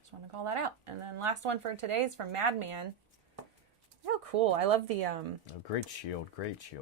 just want to call that out. And then last one for today is from Madman. Oh, cool. I love the Great shield.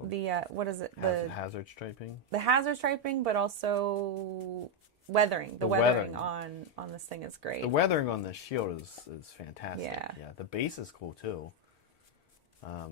the what is it? The hazard striping. The hazard striping, but also weathering. The weathering on this thing is great. The weathering on the shield is fantastic. Yeah. The base is cool too.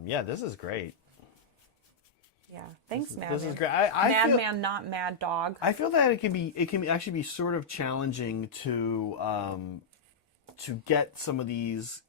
Yeah, this is great. Yeah. Thanks, Madman. This is great. I Madman, feel, not Mad Dog. I feel that it can actually be sort of challenging to get some of these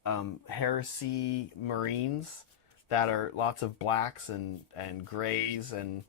heresy marines that are lots of blacks and grays, and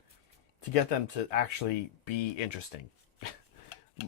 to get them to actually be interesting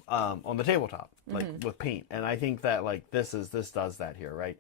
on the tabletop, like with paint. And I think that like this does that here, right?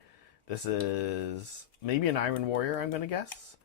This is maybe an Iron Warrior, I'm gonna guess,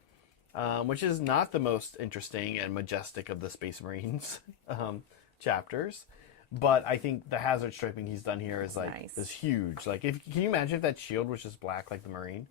which is not the most interesting and majestic of the Space Marines chapters. But I think the hazard striping he's done here is like nice. Is huge. Like, can you imagine if that shield was just black like the Marine?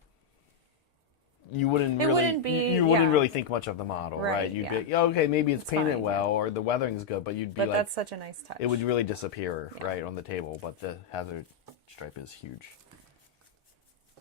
You wouldn't really think much of the model, right? You'd be like, okay, maybe it's painted fine, well, or the weathering's good, but you'd be like, that's such a nice touch. it would really disappear right on the table. But the hazard stripe is huge.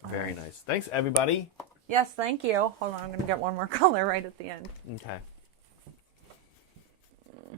Very nice. Thanks, everybody. Yes, thank you. Hold on, I'm going to get one more color right at the end. Okay.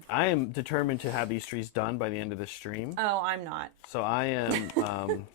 I am determined to have these trees done by the end of this stream. Oh, I'm not. So I am.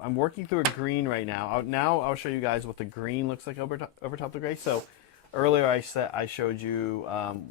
I'm working through a green right now. Now I'll show you guys what the green looks like over top the gray. So earlier I showed you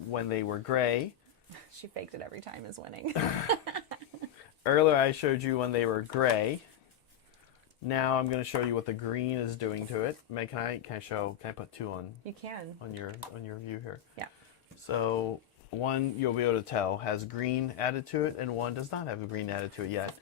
when they were gray. She faked it every time is winning. Earlier I showed you when they were gray. Now I'm going to show you what the green is doing to it. Meg, can I put two on? You can. On your view here. Yeah. So one you'll be able to tell has green added to it, and one does not have a green added to it yet.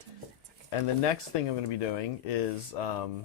And the next thing I'm going to be doing is still.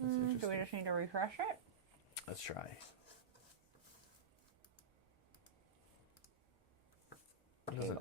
Do we just need to refresh it? Let's try.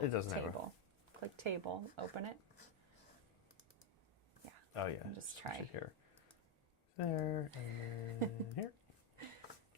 It doesn't have a... Click table, open it. Yeah. Oh yeah. And just try. Here. There and here.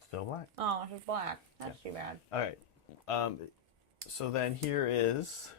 Still black. Oh, it's black. That's too bad. All right. So then here is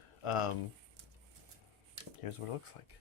here's what it looks like.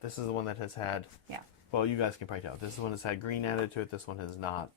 This is the one that has had. Yeah. Well, you guys can probably tell. This is the one that's had green added to it. This one has not.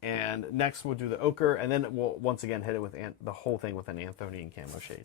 And next we'll do the ochre, and then we'll once again hit it with the whole thing with an Anthonian camo shade.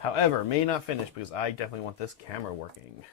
However, may not finish because I definitely want this camera working.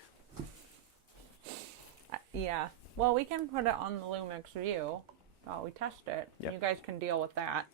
Yeah. Well, we can put it on the Lumix view while we test it. Yep. You guys can deal with that.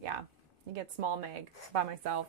Yeah. You get small Meg by myself.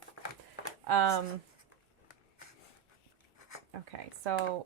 Okay, so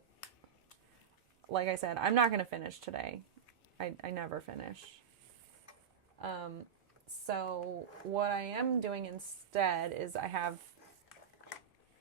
like I said, I'm not going to finish today. I never finish. So what I am doing instead is I have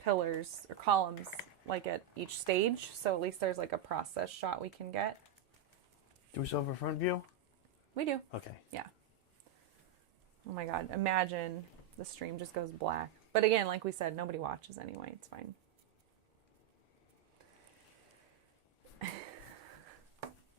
pillars or columns like at each stage, so at least there's like a process shot we can get. Do we still have a front view? We do. Okay. Yeah. Oh my god, imagine the stream just goes black. But again, like we said, nobody watches anyway. It's fine.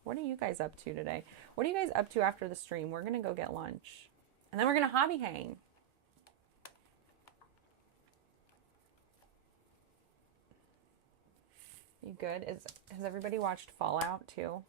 What are you guys up to today? What are you guys up to after the stream? We're going to go get lunch. And then we're going to hobby hang. You good? Has everybody watched Fallout 2?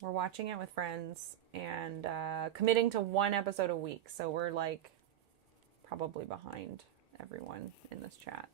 We're watching it with friends and committing to one episode a week. So we're like probably behind everyone in this chat.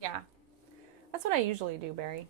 Yeah. That's what I usually do, Barry.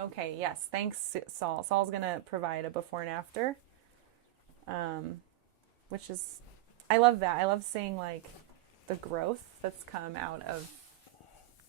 Okay, yes. Thanks, Saul. Saul's going to provide a before and after. Which is, I love that. I love seeing like the growth that's come out of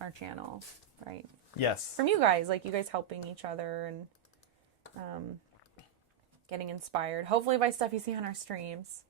our channel, right? Yes. From you guys, like you guys helping each other and getting inspired. Hopefully by stuff you see on our streams.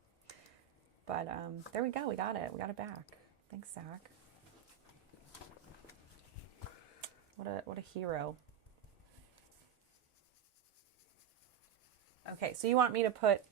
But there we go. We got it. We got it back. Thanks, Zach. What a hero. Okay, so you want me to put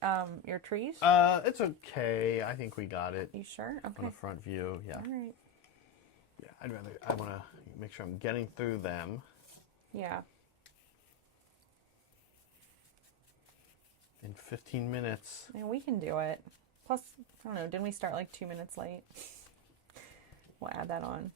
your trees? It's okay. I think we got it. You sure? Okay. On the front view, yeah. All right. Yeah, I want to make sure I'm getting through them. Yeah. In 15 minutes. And we can do it. Plus, I don't know, didn't we start like 2 minutes late? We'll add that on.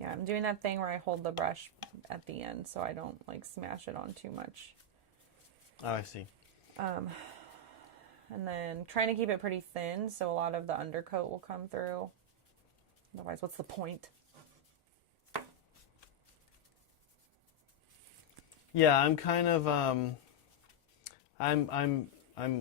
Yeah, I'm doing that thing where I hold the brush at the end so I don't like smash it on too much. Oh, I see. And then trying to keep it pretty thin so a lot of the undercoat will come through. Otherwise, what's the point? Yeah, I'm kind of I'm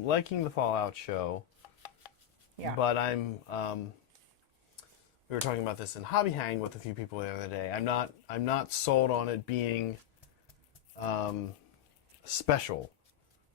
liking the Fallout show. Yeah. But we were talking about this in Hobby Hang with a few people the other day. I'm not sold on it being special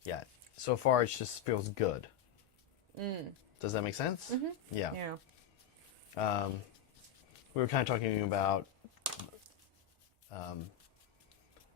yet. So far, it just feels good. Does that make sense? Mm-hmm. Yeah. Yeah. We were kind of talking about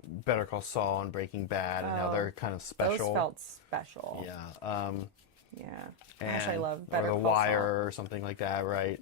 Better Call Saul and Breaking Bad and how they're kind of special. Those felt special. Yeah. Yeah. Gosh, I love Better or Call The Wire Saul. or something like that, right?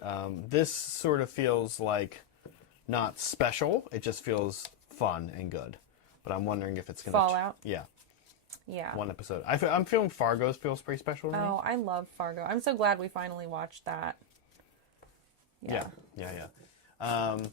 This sort of feels like not special. It just feels fun and good. But I'm wondering if it's going to... Fallout? Yeah. Yeah. One episode. I'm feeling Fargo's feels pretty special to me. Oh, I love Fargo. I'm so glad we finally watched that. Yeah.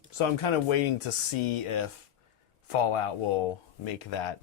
So I'm kind of waiting to see if Fallout will make that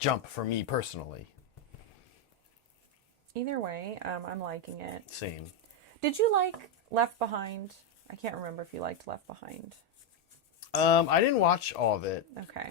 jump for me personally. Either way, I'm liking it. Same. Did you like Left Behind? I can't remember if you liked Left Behind. I didn't watch all of it. Okay.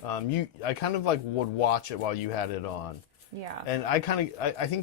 I kind of like would watch it while you had it on. Yeah. And I think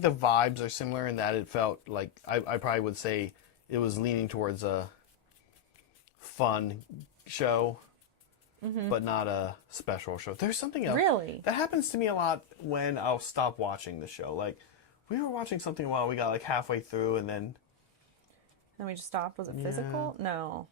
the vibes are similar in that it felt like I probably would say it was leaning towards a fun show, but not a special show. There's something else. Really? That happens to me a lot when I'll stop watching the show. Like, we were watching something while we got like halfway through and then... Then we just stopped. Was it physical? No.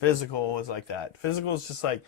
Physical is like that. Physical is just like,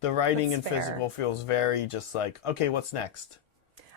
the writing in That's fair. Physical feels very just like, okay, what's next?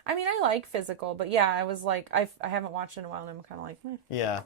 I mean, I like Physical, but yeah, I was like, I haven't watched it in a while, and I'm kind of like, Yeah.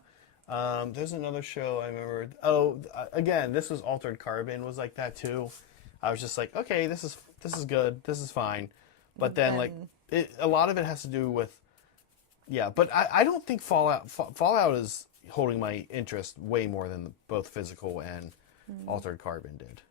There's another show I remember. Oh, again, this was Altered Carbon was like that too. I was just like, okay, this is good. This is fine. But then like a lot of it has to do with, yeah. But I don't think Fallout is holding my interest way more than both physical and altered carbon did.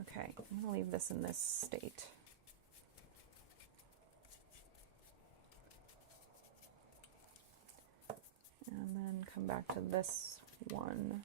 Okay, I'm going to leave this in this state. And then come back to this one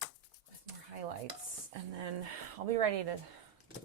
with more highlights. And then I'll be ready to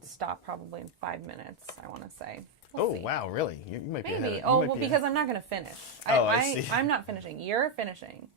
stop probably in 5 minutes, I want to say. We'll see. Wow, really? You might be Maybe. ahead. Because I'm not going to finish. I see. I'm not finishing. You're finishing.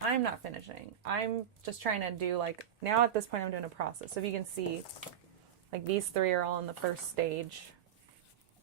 I'm not finishing. I'm just trying to do, like, now at this point I'm doing a process. So if you can see, like, these 3 are all in the first stage.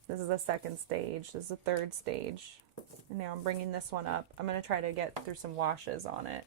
This is the second stage. This is the third stage. And now I'm bringing this one up. I'm going to try to get through some washes on it.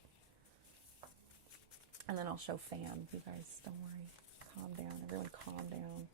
And then I'll show Fam. You guys, don't worry. Calm down. Everyone calm down.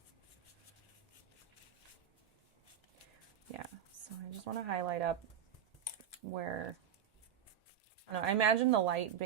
Yeah, so I just want to highlight up where, I don't know, I imagine the light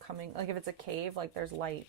coming, like if it's a cave, like there's light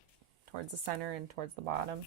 towards the center and towards the bottom.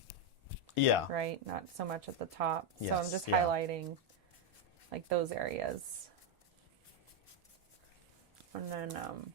Yeah. Right? Not so much at the top. Yes, So I'm just highlighting like those areas. And then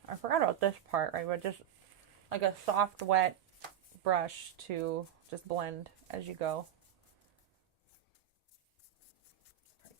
I forgot about this part, right? But just like a soft, wet brush to just blend as you go.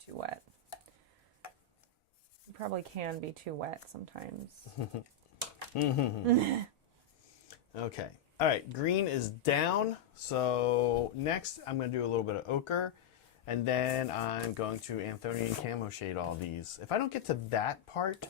Too wet. It probably can be too wet sometimes. Okay. All right. Green is down. So next I'm going to do a little bit of ochre. And then I'm going to Anthonian camo shade all these. If I don't get to that part,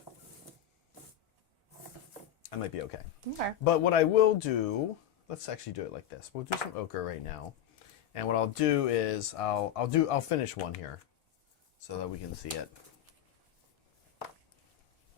I might be okay. Okay. But what I will do, let's actually do it like this. We'll do some ochre right now. And what I'll do is I'll finish one here, so that we can see it.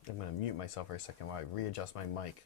I'm going to mute myself for a second while I readjust my mic.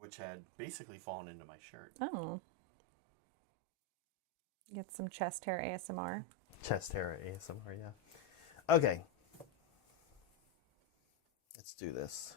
Which had basically fallen into my shirt. Oh. Get some chest hair ASMR. Chest hair ASMR, yeah. Okay. Let's do this.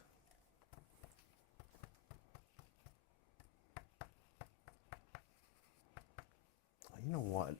You know what?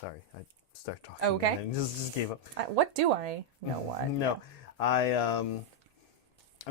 Sorry, I start talking. Okay. And just gave up. What do I know what? No, I'm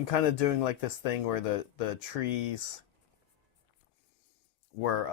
kind of doing like this thing where the trees were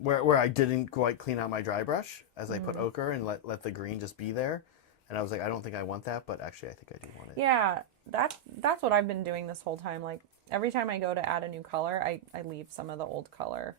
where I didn't quite clean out my dry brush as I put ochre and let the green just be there. And I was like, I don't think I want that, but actually I think I do want it. Yeah, that's what I've been doing this whole time. Like every time I go to add a new color, I leave some of the old color.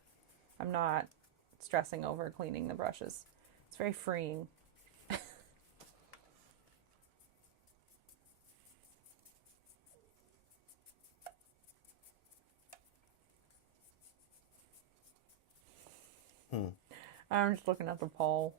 I'm not stressing over cleaning the brushes. It's very freeing. I'm just looking at the pole.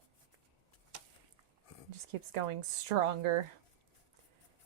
It just keeps going stronger.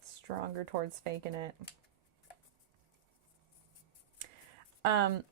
Stronger towards faking it. I'm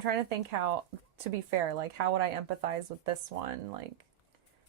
trying to think how, to be fair, like how would I empathize with this one? Like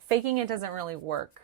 faking it doesn't really work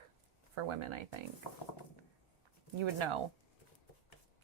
for women, I think. You would know.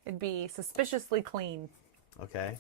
It'd be suspiciously clean. Okay.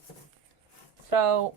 So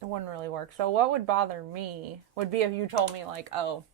it wouldn't really work. So what would bother me would be if you told me like, oh,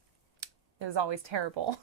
it was always terrible.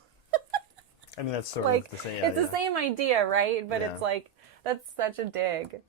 I mean, that's sort Like, of the same. it's the same idea, right? But Yeah. it's like, that's such a dig,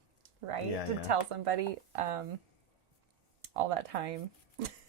right? Yeah, to yeah. tell somebody all that time.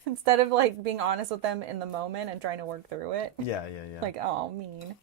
Instead of like being honest with them in the moment and trying to work through it. Yeah. Like, oh, mean.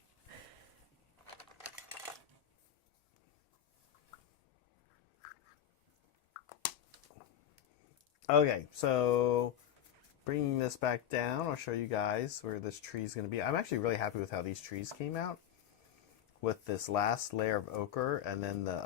Okay, so bringing this back down, I'll show you guys where this tree is going to be. I'm actually really happy with how these trees came out with this last layer of ochre and then the...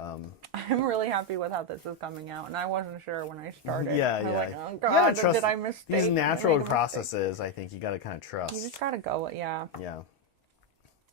I'm really happy with how this is coming out, and I wasn't sure when I started. Yeah, I was yeah. like, oh You gotta God, trust did I mistake? these natural make a mistake? processes, I think you got to kind of trust. You just gotta go with, yeah. Yeah.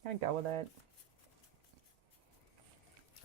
Gotta go with it.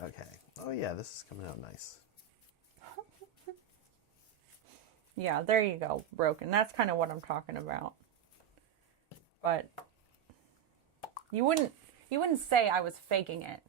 Okay. Oh, yeah, this is coming out nice. Yeah, there you go, broken. That's kind of what I'm talking about. But you wouldn't say I was faking it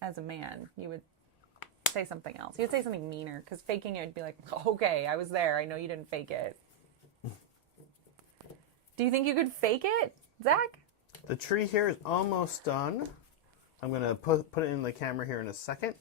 as a man. You would say something else. You'd say something meaner, because faking it would be like, okay, I was there. I know you didn't fake it. Do you think you could fake it, Zach? The tree here is almost done. I'm going to put it in the camera here in a second.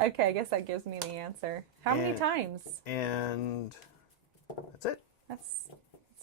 Okay, I guess that gives me the answer. How many times? And that's it. That's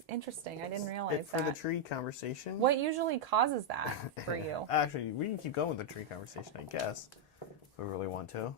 interesting. I didn't realize for the tree conversation. What usually causes that for you? Actually, we can keep going with the tree conversation, I guess, if we really want to.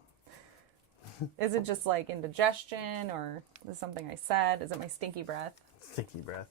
Is it just like indigestion, or is it something I said? Is it my stinky breath? Stinky breath.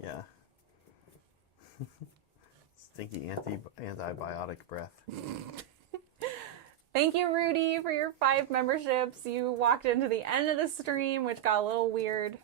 Yeah. Stinky antibiotic breath. Thank you, Rudy, for your 5 memberships. You walked into the end of the stream, which got a little weird.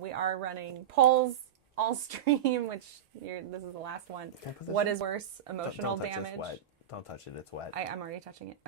We are running polls all stream, which this is the last one. What is worse, emotional don't touch damage? It's wet. Don't touch it. It's wet. I'm already touching it.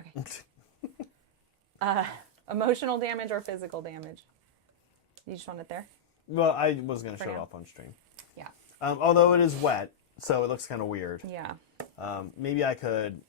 Okay. Emotional damage or physical damage? You just want it there? Well, I was going to show it off on stream. Yeah. Although it is wet, so it looks kind of weird. Yeah. Maybe I could...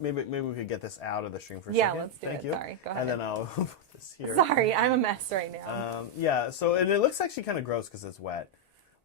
Maybe we could get this out of the stream for a second. second. Yeah, let's do it. Sorry, go ahead. And then I'll put this here. Sorry, I'm a mess right now. Yeah, so, and it looks actually kind of gross because it's wet.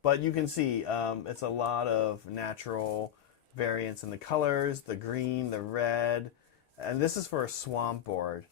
But you can see it's a lot of natural variance in the colors, the green, the red. And this is for a swamp board.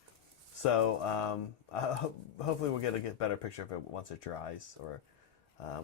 So hopefully we'll get a better picture of it once it dries. Or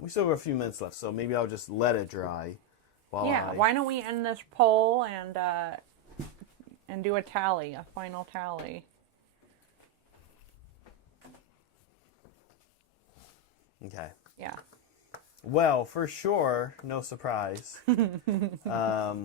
we still have a few minutes left, so maybe I'll just let it dry. Why don't we end this poll and do a tally, a final tally. Okay. Yeah. Well, for sure, no surprise. I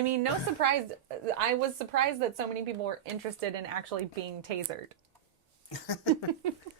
mean, no surprise. I was surprised that so many people were interested in actually being tasered.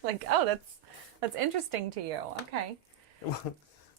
Like, oh, that's interesting to you. Okay.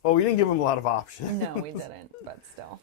Well, we didn't give them a lot of options. No, we didn't, but still.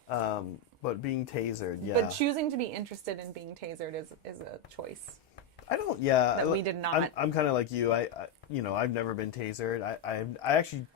But being tasered, yeah. But choosing to be interested in being tasered is a choice. I don't, yeah. That we did not. I'm kind of like you. I've never been tasered. I actually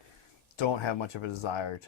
don't have much of a desire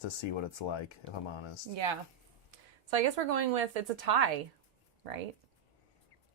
to see what it's like, if I'm honest. Yeah. So I guess we're going with it's a tie, right?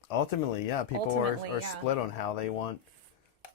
Ultimately, yeah. People are split on how they want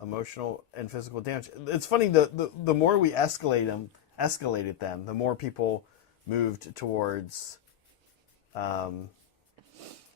emotional and physical damage. It's funny, the more we escalated them, the more people moved towards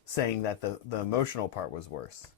saying that the emotional part was worse,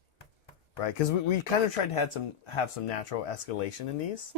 right? Because we kind of tried to have some natural escalation in these,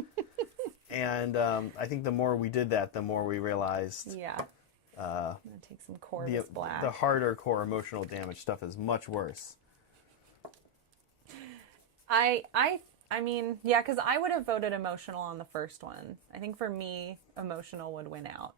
and I think the more we did that, the more we realized, I'm gonna take some Corvus Black. The harder core emotional damage stuff is much worse. I mean, yeah, because I would have voted emotional on the first one. I think for me, emotional would win out.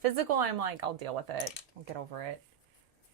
Physical, I'm like, I'll deal with it. I'll get over it.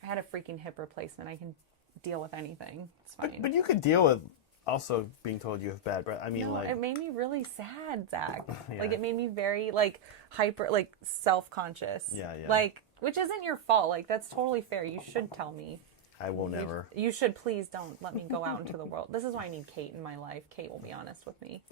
I had a freaking hip replacement. I can deal with anything. It's fine. But you could deal with also being told you have bad breath. I mean, no, like... it made me really sad, Zach. Yeah. Like, it made me very, like, hyper, like, self-conscious. Yeah. Like, which isn't your fault. Like, that's totally fair. You should tell me. I will never. You should please don't let me go out into the world. This is why I need Kate in my life. Kate will be honest with me.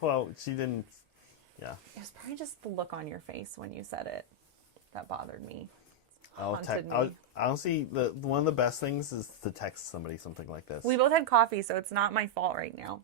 Well, she didn't. Yeah. It was probably just the look on your face when you said it that bothered me. Honestly, one of the best things is to text somebody something like this. We both had coffee, so it's not my fault right now.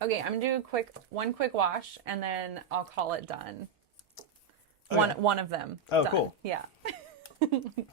Okay, I'm gonna do one quick wash, and then I'll call it done. Okay. One of them. Oh, done. Cool. Yeah.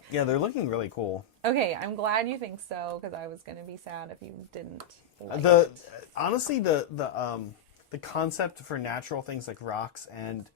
Yeah, they're looking really cool. Okay, I'm glad you think so, because I was gonna be sad if you didn't. Like Honestly, the concept for natural things like rocks and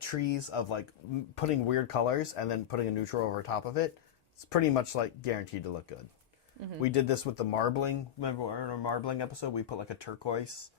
trees of like putting weird colors and then putting a neutral over top of it, it's pretty much like guaranteed to look good. Mm-hmm. We did this with the marbling. Remember in our marbling episode, we put like a turquoise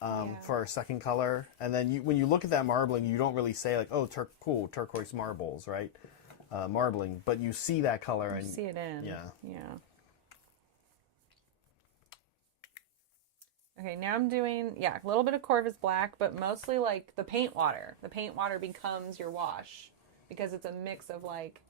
for our second color, and then when you look at that marbling, you don't really say like, oh, cool turquoise marbles, right? Marbling, but you see that color and see it in. Yeah. Okay, now I'm doing a little bit of Corvus Black, but mostly like the paint water. The paint water becomes your wash because it's a mix of like,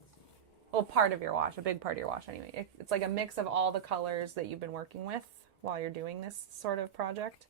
well, part of your wash, a big part of your wash anyway. It's like a mix of all the colors that you've been working with while you're doing this sort of project,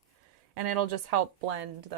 and it'll just help blend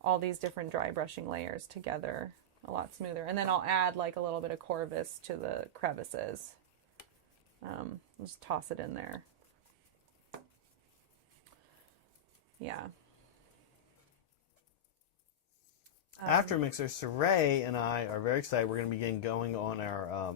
all these different dry brushing layers together a lot smoother. And then I'll add like a little bit of Corvus to the crevices. Just toss it in there. Yeah. After Mixer, Saray and I are very excited. We're going to be getting going on our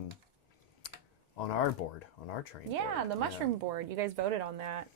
board, on our terrain board. Yeah, the mushroom board. You guys voted on that.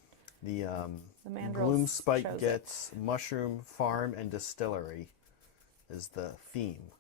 The Mandrills Gloom Spike chose gets mushroom farm and distillery is the theme.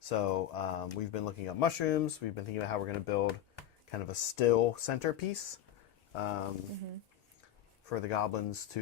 So we've been looking at mushrooms. We've been thinking about how we're going to build kind of a still centerpiece for the goblins to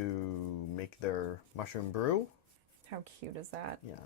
make their mushroom brew. How cute is that? Yeah.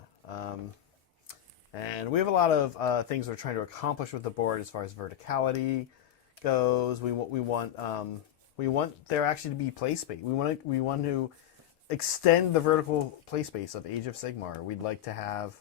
And we have a lot of things we're trying to accomplish with the board as far as verticality goes. We want there actually to be play space. We want to extend the vertical play space of Age of Sigmar. We'd like to have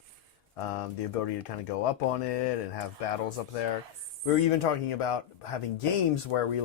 the ability to kind of go up on it and have battles up there. Yes. We were even talking about having games where we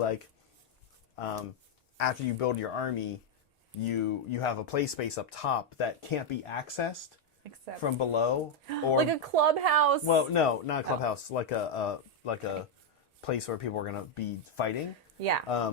after you build your army, you have a play space up top that can't be accessed except from below, or like a clubhouse. Well, no, not a clubhouse. Like a place where people are gonna be fighting. Yeah.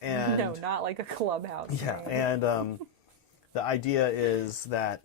And no, not like a clubhouse. Yeah, and the idea is that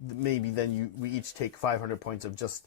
maybe then we each take 500 points of just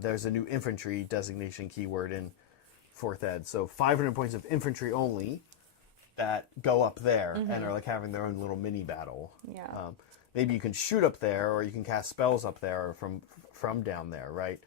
there's a new infantry designation keyword in 4th ed, so 500 points of infantry only that go up there and are like having their own little mini battle. Yeah. Maybe you can shoot up there, or you can cast spells up there, or from down there, right?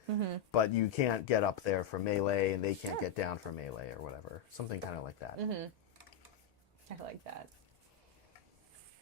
But you can't get up there for melee, and they can't get down for melee or whatever. Something kind of like that. I like that.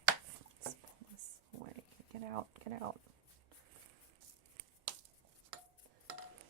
Let's pull this away. Get out. Get out.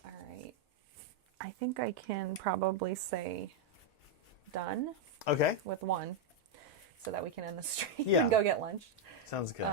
All right. I think I can probably say done. Okay. With one, so that we can end the stream Yeah. and go get lunch. Sounds good.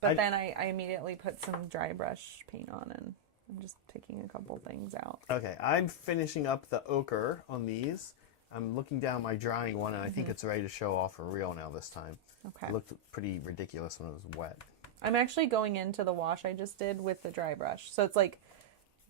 But then I immediately put some dry brush paint on, and I'm just taking a couple things out. Okay, I'm finishing up the ochre on these. I'm looking down my drying one, and I think it's ready to show off for real now this time. Okay. It looked pretty ridiculous when it was wet. I'm actually going into the wash I just did with the dry brush. So it's like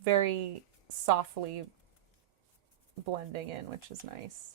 very softly blending in, which is nice.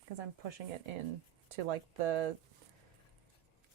Because I'm pushing it in to like the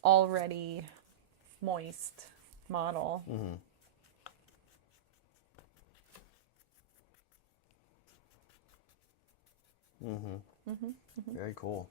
already moist model. Very cool.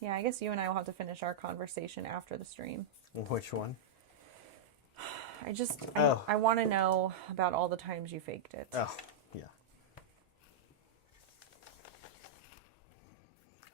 Yeah, I guess you and I will have to finish our conversation after the stream. Which one? I want to know about all the times you faked it. Oh, yeah.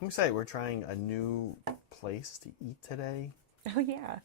I'm excited. We're trying a new place to eat today. Oh yeah,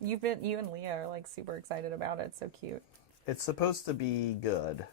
you and Leah are like super excited about it. So cute. It's supposed to be good.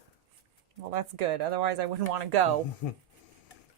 Well, that's good. Otherwise, I wouldn't want to go.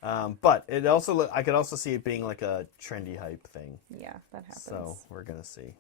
But it also I could also see it being like a trendy hype thing. Yeah, that happens. So we're gonna see.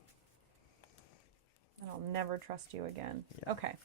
And I'll never trust you again. Yeah. Okay.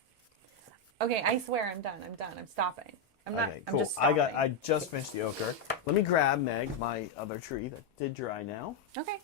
Okay, I swear I'm done. I'm stopping. I'm not. Okay, I'm cool. just stopping. I just finished the ochre. Let me grab, Meg, my other tree that did dry now. Okay.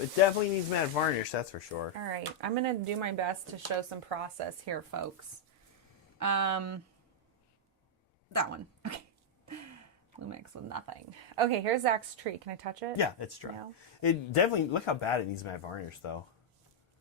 It definitely needs matte varnish, that's for sure. All right. I'm going to do my best to show some process here, folks. That one. Okay. Lumix with nothing. Okay, here's Zach's tree. Can I touch it? Yeah, it's dry. No? It definitely, look how bad it needs matte varnish, though.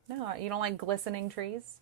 No, you don't like glistening trees?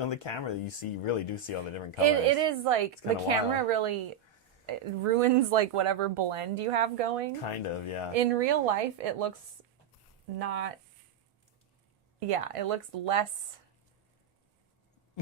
On the camera, you really do see all the different colors. It is like, the camera wild. Really ruins like whatever blend you have going. Kind of, yeah. In real life, it looks not... Yeah, it looks less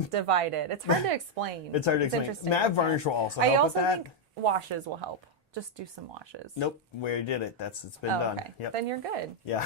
divided. It's hard to explain. It's hard to explain. Interesting. Matte varnish will also help with that. I also think washes will help. Just do some washes. Nope, we already did it. It's been done. Okay. Yep. Then you're good. Yeah.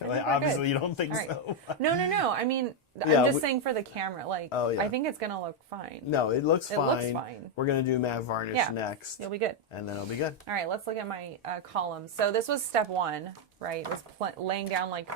we're Obviously, good. you don't think All right. so. No. I mean, Yeah, I'm just saying for the camera. Like, Oh, yeah. I think it's gonna look fine. No, it looks fine. It looks fine. We're going to do matte varnish next. You'll be good. And then it'll be good. All right, let's look at my columns. So this was step one, right? Was laying down like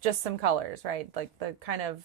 just some colors, right? Like the kind of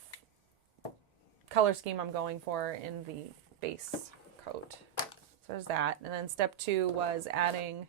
color scheme I'm going for in the base coat. So there's that. And then step two was adding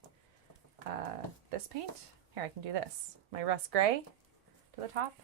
this paint, Here, I can do this. My rust gray to the top.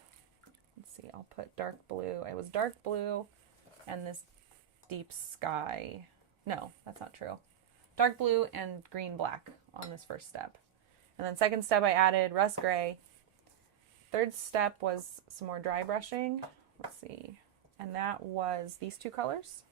Let's see, I'll put dark blue. It was dark blue and this deep sky. No, that's not true. Dark blue and green black on this first step. And then second step I added rust gray. Third step was some more dry brushing. Let's see. And that was these two colors.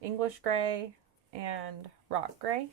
English gray and rock gray.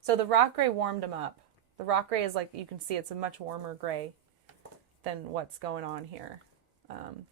So the rock gray warmed them up. The rock gray is like, you can see it's a much warmer gray than what's going on here.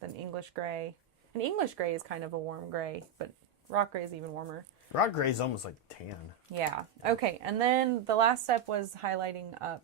Than English gray. And English gray is kind of a warm gray, but rock gray is even warmer. Rock gray is almost like tan. Yeah. Okay. And then the last step was highlighting up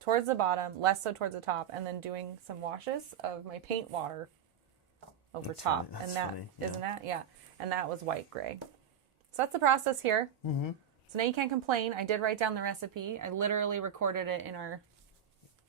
towards the bottom, less so towards the top, and then doing some washes of my paint water over That's top. funny. That's and that, funny. Yeah. isn't that? Yeah. And that was white gray. So that's the process here. Mm-hmm. So now you can't complain. I did write down the recipe. I literally recorded it in our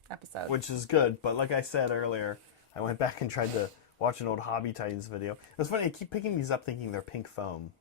episode. Which is good, but like I said earlier, I went back and tried to watch an old Hobby Titans video. It was funny, I keep picking these up thinking they're pink foam.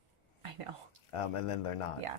I know. And then they're not. Yeah.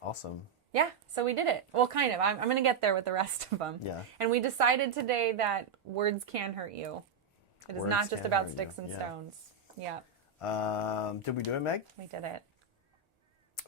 Awesome. Yeah, so we did it. Well, kind of. I'm going to get there with the rest of them. Yeah. And we decided today that words can hurt you. It is Words not just can about hurt sticks you. and Yeah. stones. Yeah, Did we do it, Meg? we did it.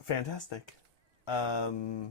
Fantastic. Yeah.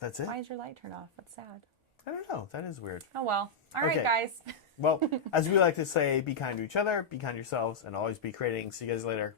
That's it? Why is your light turned off? That's sad. I don't know. That is weird. Oh, well. All right, Okay. guys. Well, as we like to say, be kind to each other, be kind to yourselves, and always be creating. See you guys later.